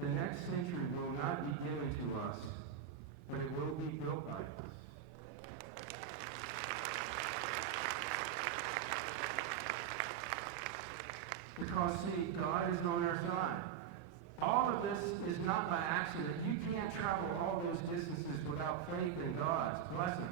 The next century will not be given to us, but it will be built by us. Because, see, God is on our side. All of this is not by accident. You can't travel all those distances without faith in God's blessing.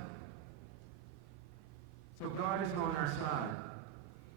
So God is on our side.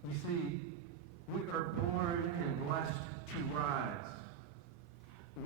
You see, we are born and blessed to rise.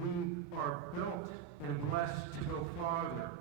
We are built and blessed to go farther.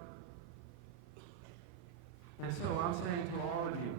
And so I'm saying to all of you,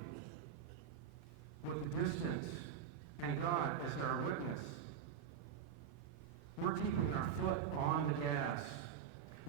with the distance and God as our witness, we're keeping our foot on the gas.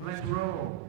Let's roll.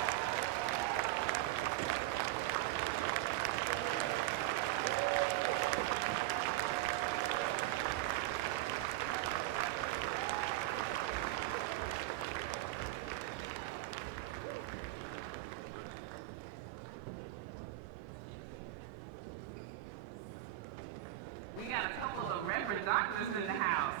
We got a couple of Reverend Doctors in the house.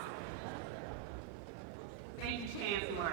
Thank you, Chancellor.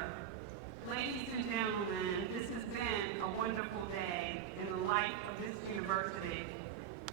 Ladies and gentlemen, this has been a wonderful day in the life of this university.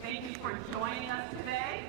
Thank you for joining us today,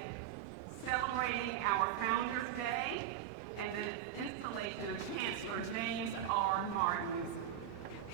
celebrating our Founders Day and the installation of Chancellor James R. Martin.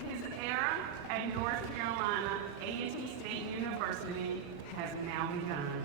His era at North Carolina A&T State University has now begun.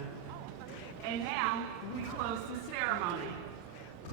And now we close the ceremony.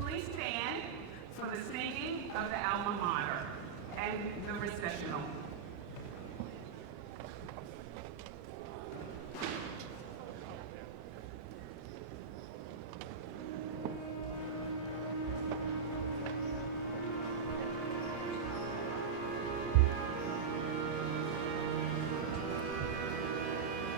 Please stand for the singing of the alma mater and the recessional.